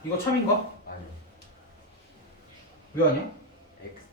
이거 참인가? 아니요. 왜 아니야?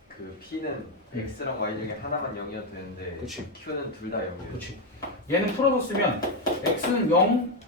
그 P는 X랑 Y 중에 하나만 0이어도 되는데 그치. Q는 둘 다 0이에요. 그렇지. 얘는 풀어서 쓰면 x는 0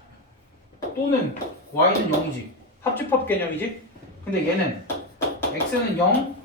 또는 y는 0이지. 합집합 개념이지. 근데 얘는 x는 0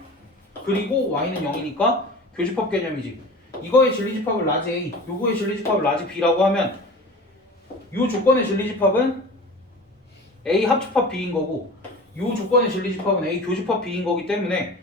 그리고 y는 0이니까 교집합 개념이지. 이거의 진리집합을 라지 A, 요거의 진리집합을 라지 B라고 하면 요 조건의 진리집합은 A 합집합 B인 거고 요 조건의 진리집합은 A 교집합 B인 거기 때문에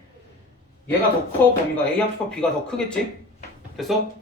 얘가 더 커, 범위가 A 합집합 B가 더 크겠지? 됐어?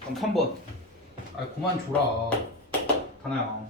그럼 3번. 아, 그만 줘라. 다나야.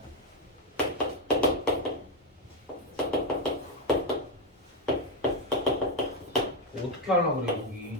어떻게 하려고 그래, 여기.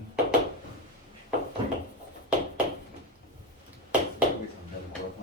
여기서 안되는 거라서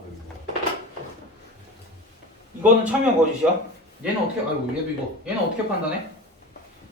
이거는 참여 거짓이야. 얘는 어떻게, 아이고, 얘도 이거. 얘는 어떻게 판단해?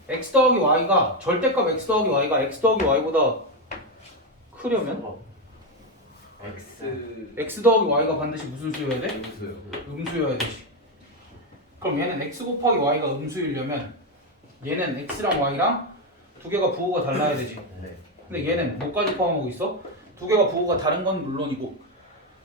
x 더하기 y가, 절대값 x 더하기 y가 x 더하기 y보다 크려면? x 더하기 y가 반드시 무슨 수여야 돼? 음수요. 음수여야 되지. 그럼 얘는 x 곱하기 y가 음수이려면 얘는 x랑 y랑 두 개가 부호가 달라야 되지. 네. 근데 얘는 뭐까지 포함하고 있어? 두 개가 부호가 다른 건 물론이고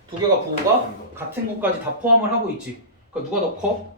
두 개가 부호가 같은 것까지 다 포함을 하고 있지. 그러니까 누가 더 커?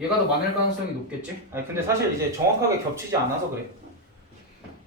얘가 더 많을 가능성이 높겠지? 아니 근데 사실 이제 정확하게 겹치지 않아서 그래.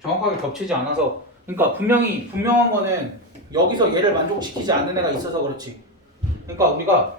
정확하게 겹치지 않아서. 그러니까 분명한 거는 여기서 얘를 만족시키지 않는 애가 있어서 그렇지. 그러니까 우리가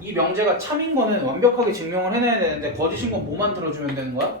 이 명제가 참인 거는 완벽하게 증명을 해내야 되는데 거짓인 건 뭐만 들어주면 되는 거야?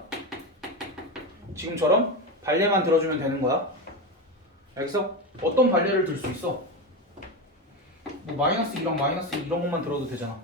지금처럼 발례만 들어주면 되는 거야. 알겠어? 어떤 발례를 들 수 있어? 뭐 마이너스 2랑 마이너스 2 이런 것만 들어도 되잖아.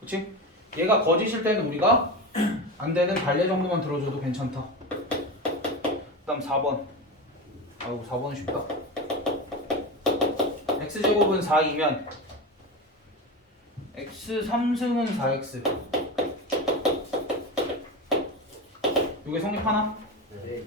그치? 얘가 거짓일 때는 우리가 안 되는 발례 정도만 들어줘도 괜찮다. 그 다음 4번. 아이고 4번은 쉽다. x제곱은 4이면 x 3승은 4x. 이게 성립하나? 네.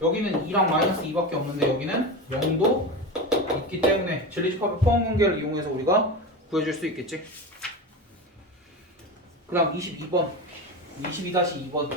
여기는 2랑 마이너스 2밖에 없는데 여기는 0도 있기 때문에 진리집합의 포함관계를 이용해서 우리가 구해줄 수 있겠지. 그 다음 22번 22-2번.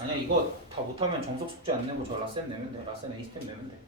아니야 이거 다 못하면 정석 숙제 안 내고 저 라센 내면 돼. 라센 A스텝 내면 돼.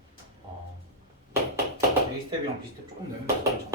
A스텝이랑 B스텝 조금 내면 돼. 괜찮아.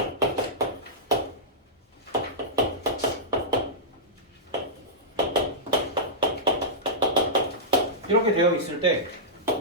이렇게 되어 있을 때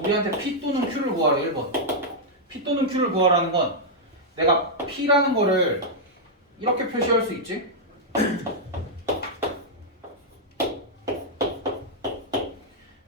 우리한테 P 또는 Q를 구하라. 1번. P 또는 Q를 구하라는 건 내가 P라는 거를 이렇게 표시할 수 있지.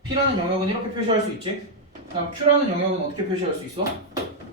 P라는 영역은 이렇게 표시할 수 있지. 그다음 Q라는 영역은 어떻게 표시할 수 있어?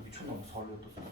미쳤나 봐. 4를 떴어.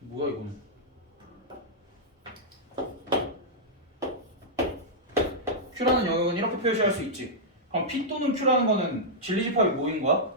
뭐야 이거는? Q라는 영역은 이렇게 표시할 수 있지. 그럼 P 또는 Q라는 거는 진리집합이 뭐인 거야?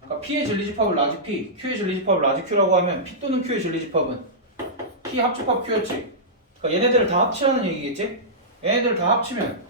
그러니까 P의 진리집합을 라지 P, Q의 진리집합을 라지 Q라고 하면 P 또는 Q의 진리집합은 P 합집합 Q였지. 그러니까 얘네들을 다 합치라는 얘기겠지? 얘네들을 다 합치면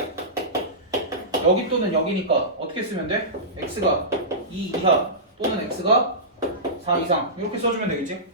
여기 또는 여기니까 어떻게 쓰면 돼? X가 2 이하 또는 X가 4 이상 이렇게 써주면 되겠지?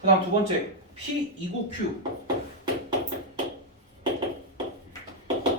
그 다음 두 번째 P 2고 Q.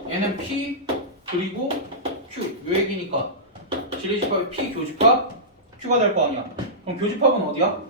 얘는 P 그리고 Q 요 얘기니까 진리집합이 P 교집합 Q가 될 거 아니야. 그럼 교집합은 어디야?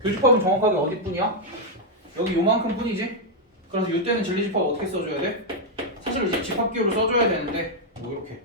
교집합은 정확하게 어디뿐이야? 여기 요만큼 뿐이지? 그래서 이때는 진리집합 어떻게 써줘야 돼? 사실 이제 집합기호를 써줘야 되는데 뭐 이렇게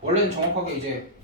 원래는 정확하게 이제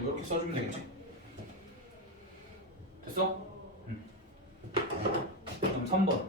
뭐 이렇게 써주면 되겠지? 됐어? 그럼 3번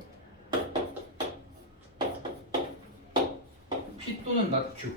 P 또는 not Q.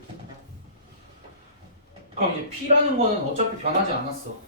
그럼 이제 P라는 거는 어차피 변하지 않았어.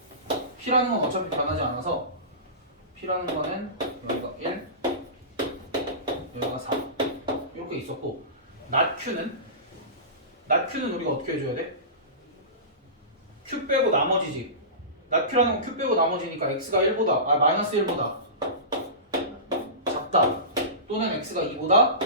P라는 건 어차피 변하지 않아서 P라는 거는 여기가 1 여기가 4 이렇게 있었고 not Q는 우리가 어떻게 해줘야 돼? Q 빼고 나머지지. 나 필요한 건 q 빼고 나머지니까 x가 1보다 마이너스 1보다 작다 또는 x가 2보다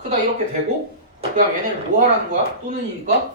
크다 이렇게 되고 그 다음 얘네를 뭐 하라는 거야? 또는이니까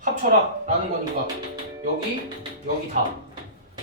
합쳐라 라는 거니까 여기 다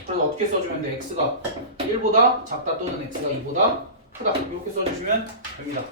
그래서 어떻게 써주면 돼? x가 1보다 작다 또는 x가 2보다 크다 이렇게 써주시면 됩니다.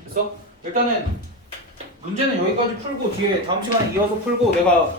그래서 일단은 문제는 여기까지 풀고 뒤에 다음 시간에 이어서 풀고 내가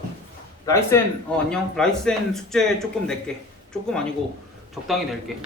라이센 안녕 라이센 숙제 조금 낼게. 조금 아니고 적당히 낼게.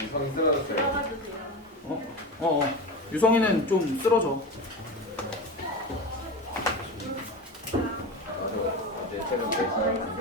유성이 쓰러졌어요. 들어가 주세요. 유성이는 좀 쓰러져. 나도 어제 새벽 4시에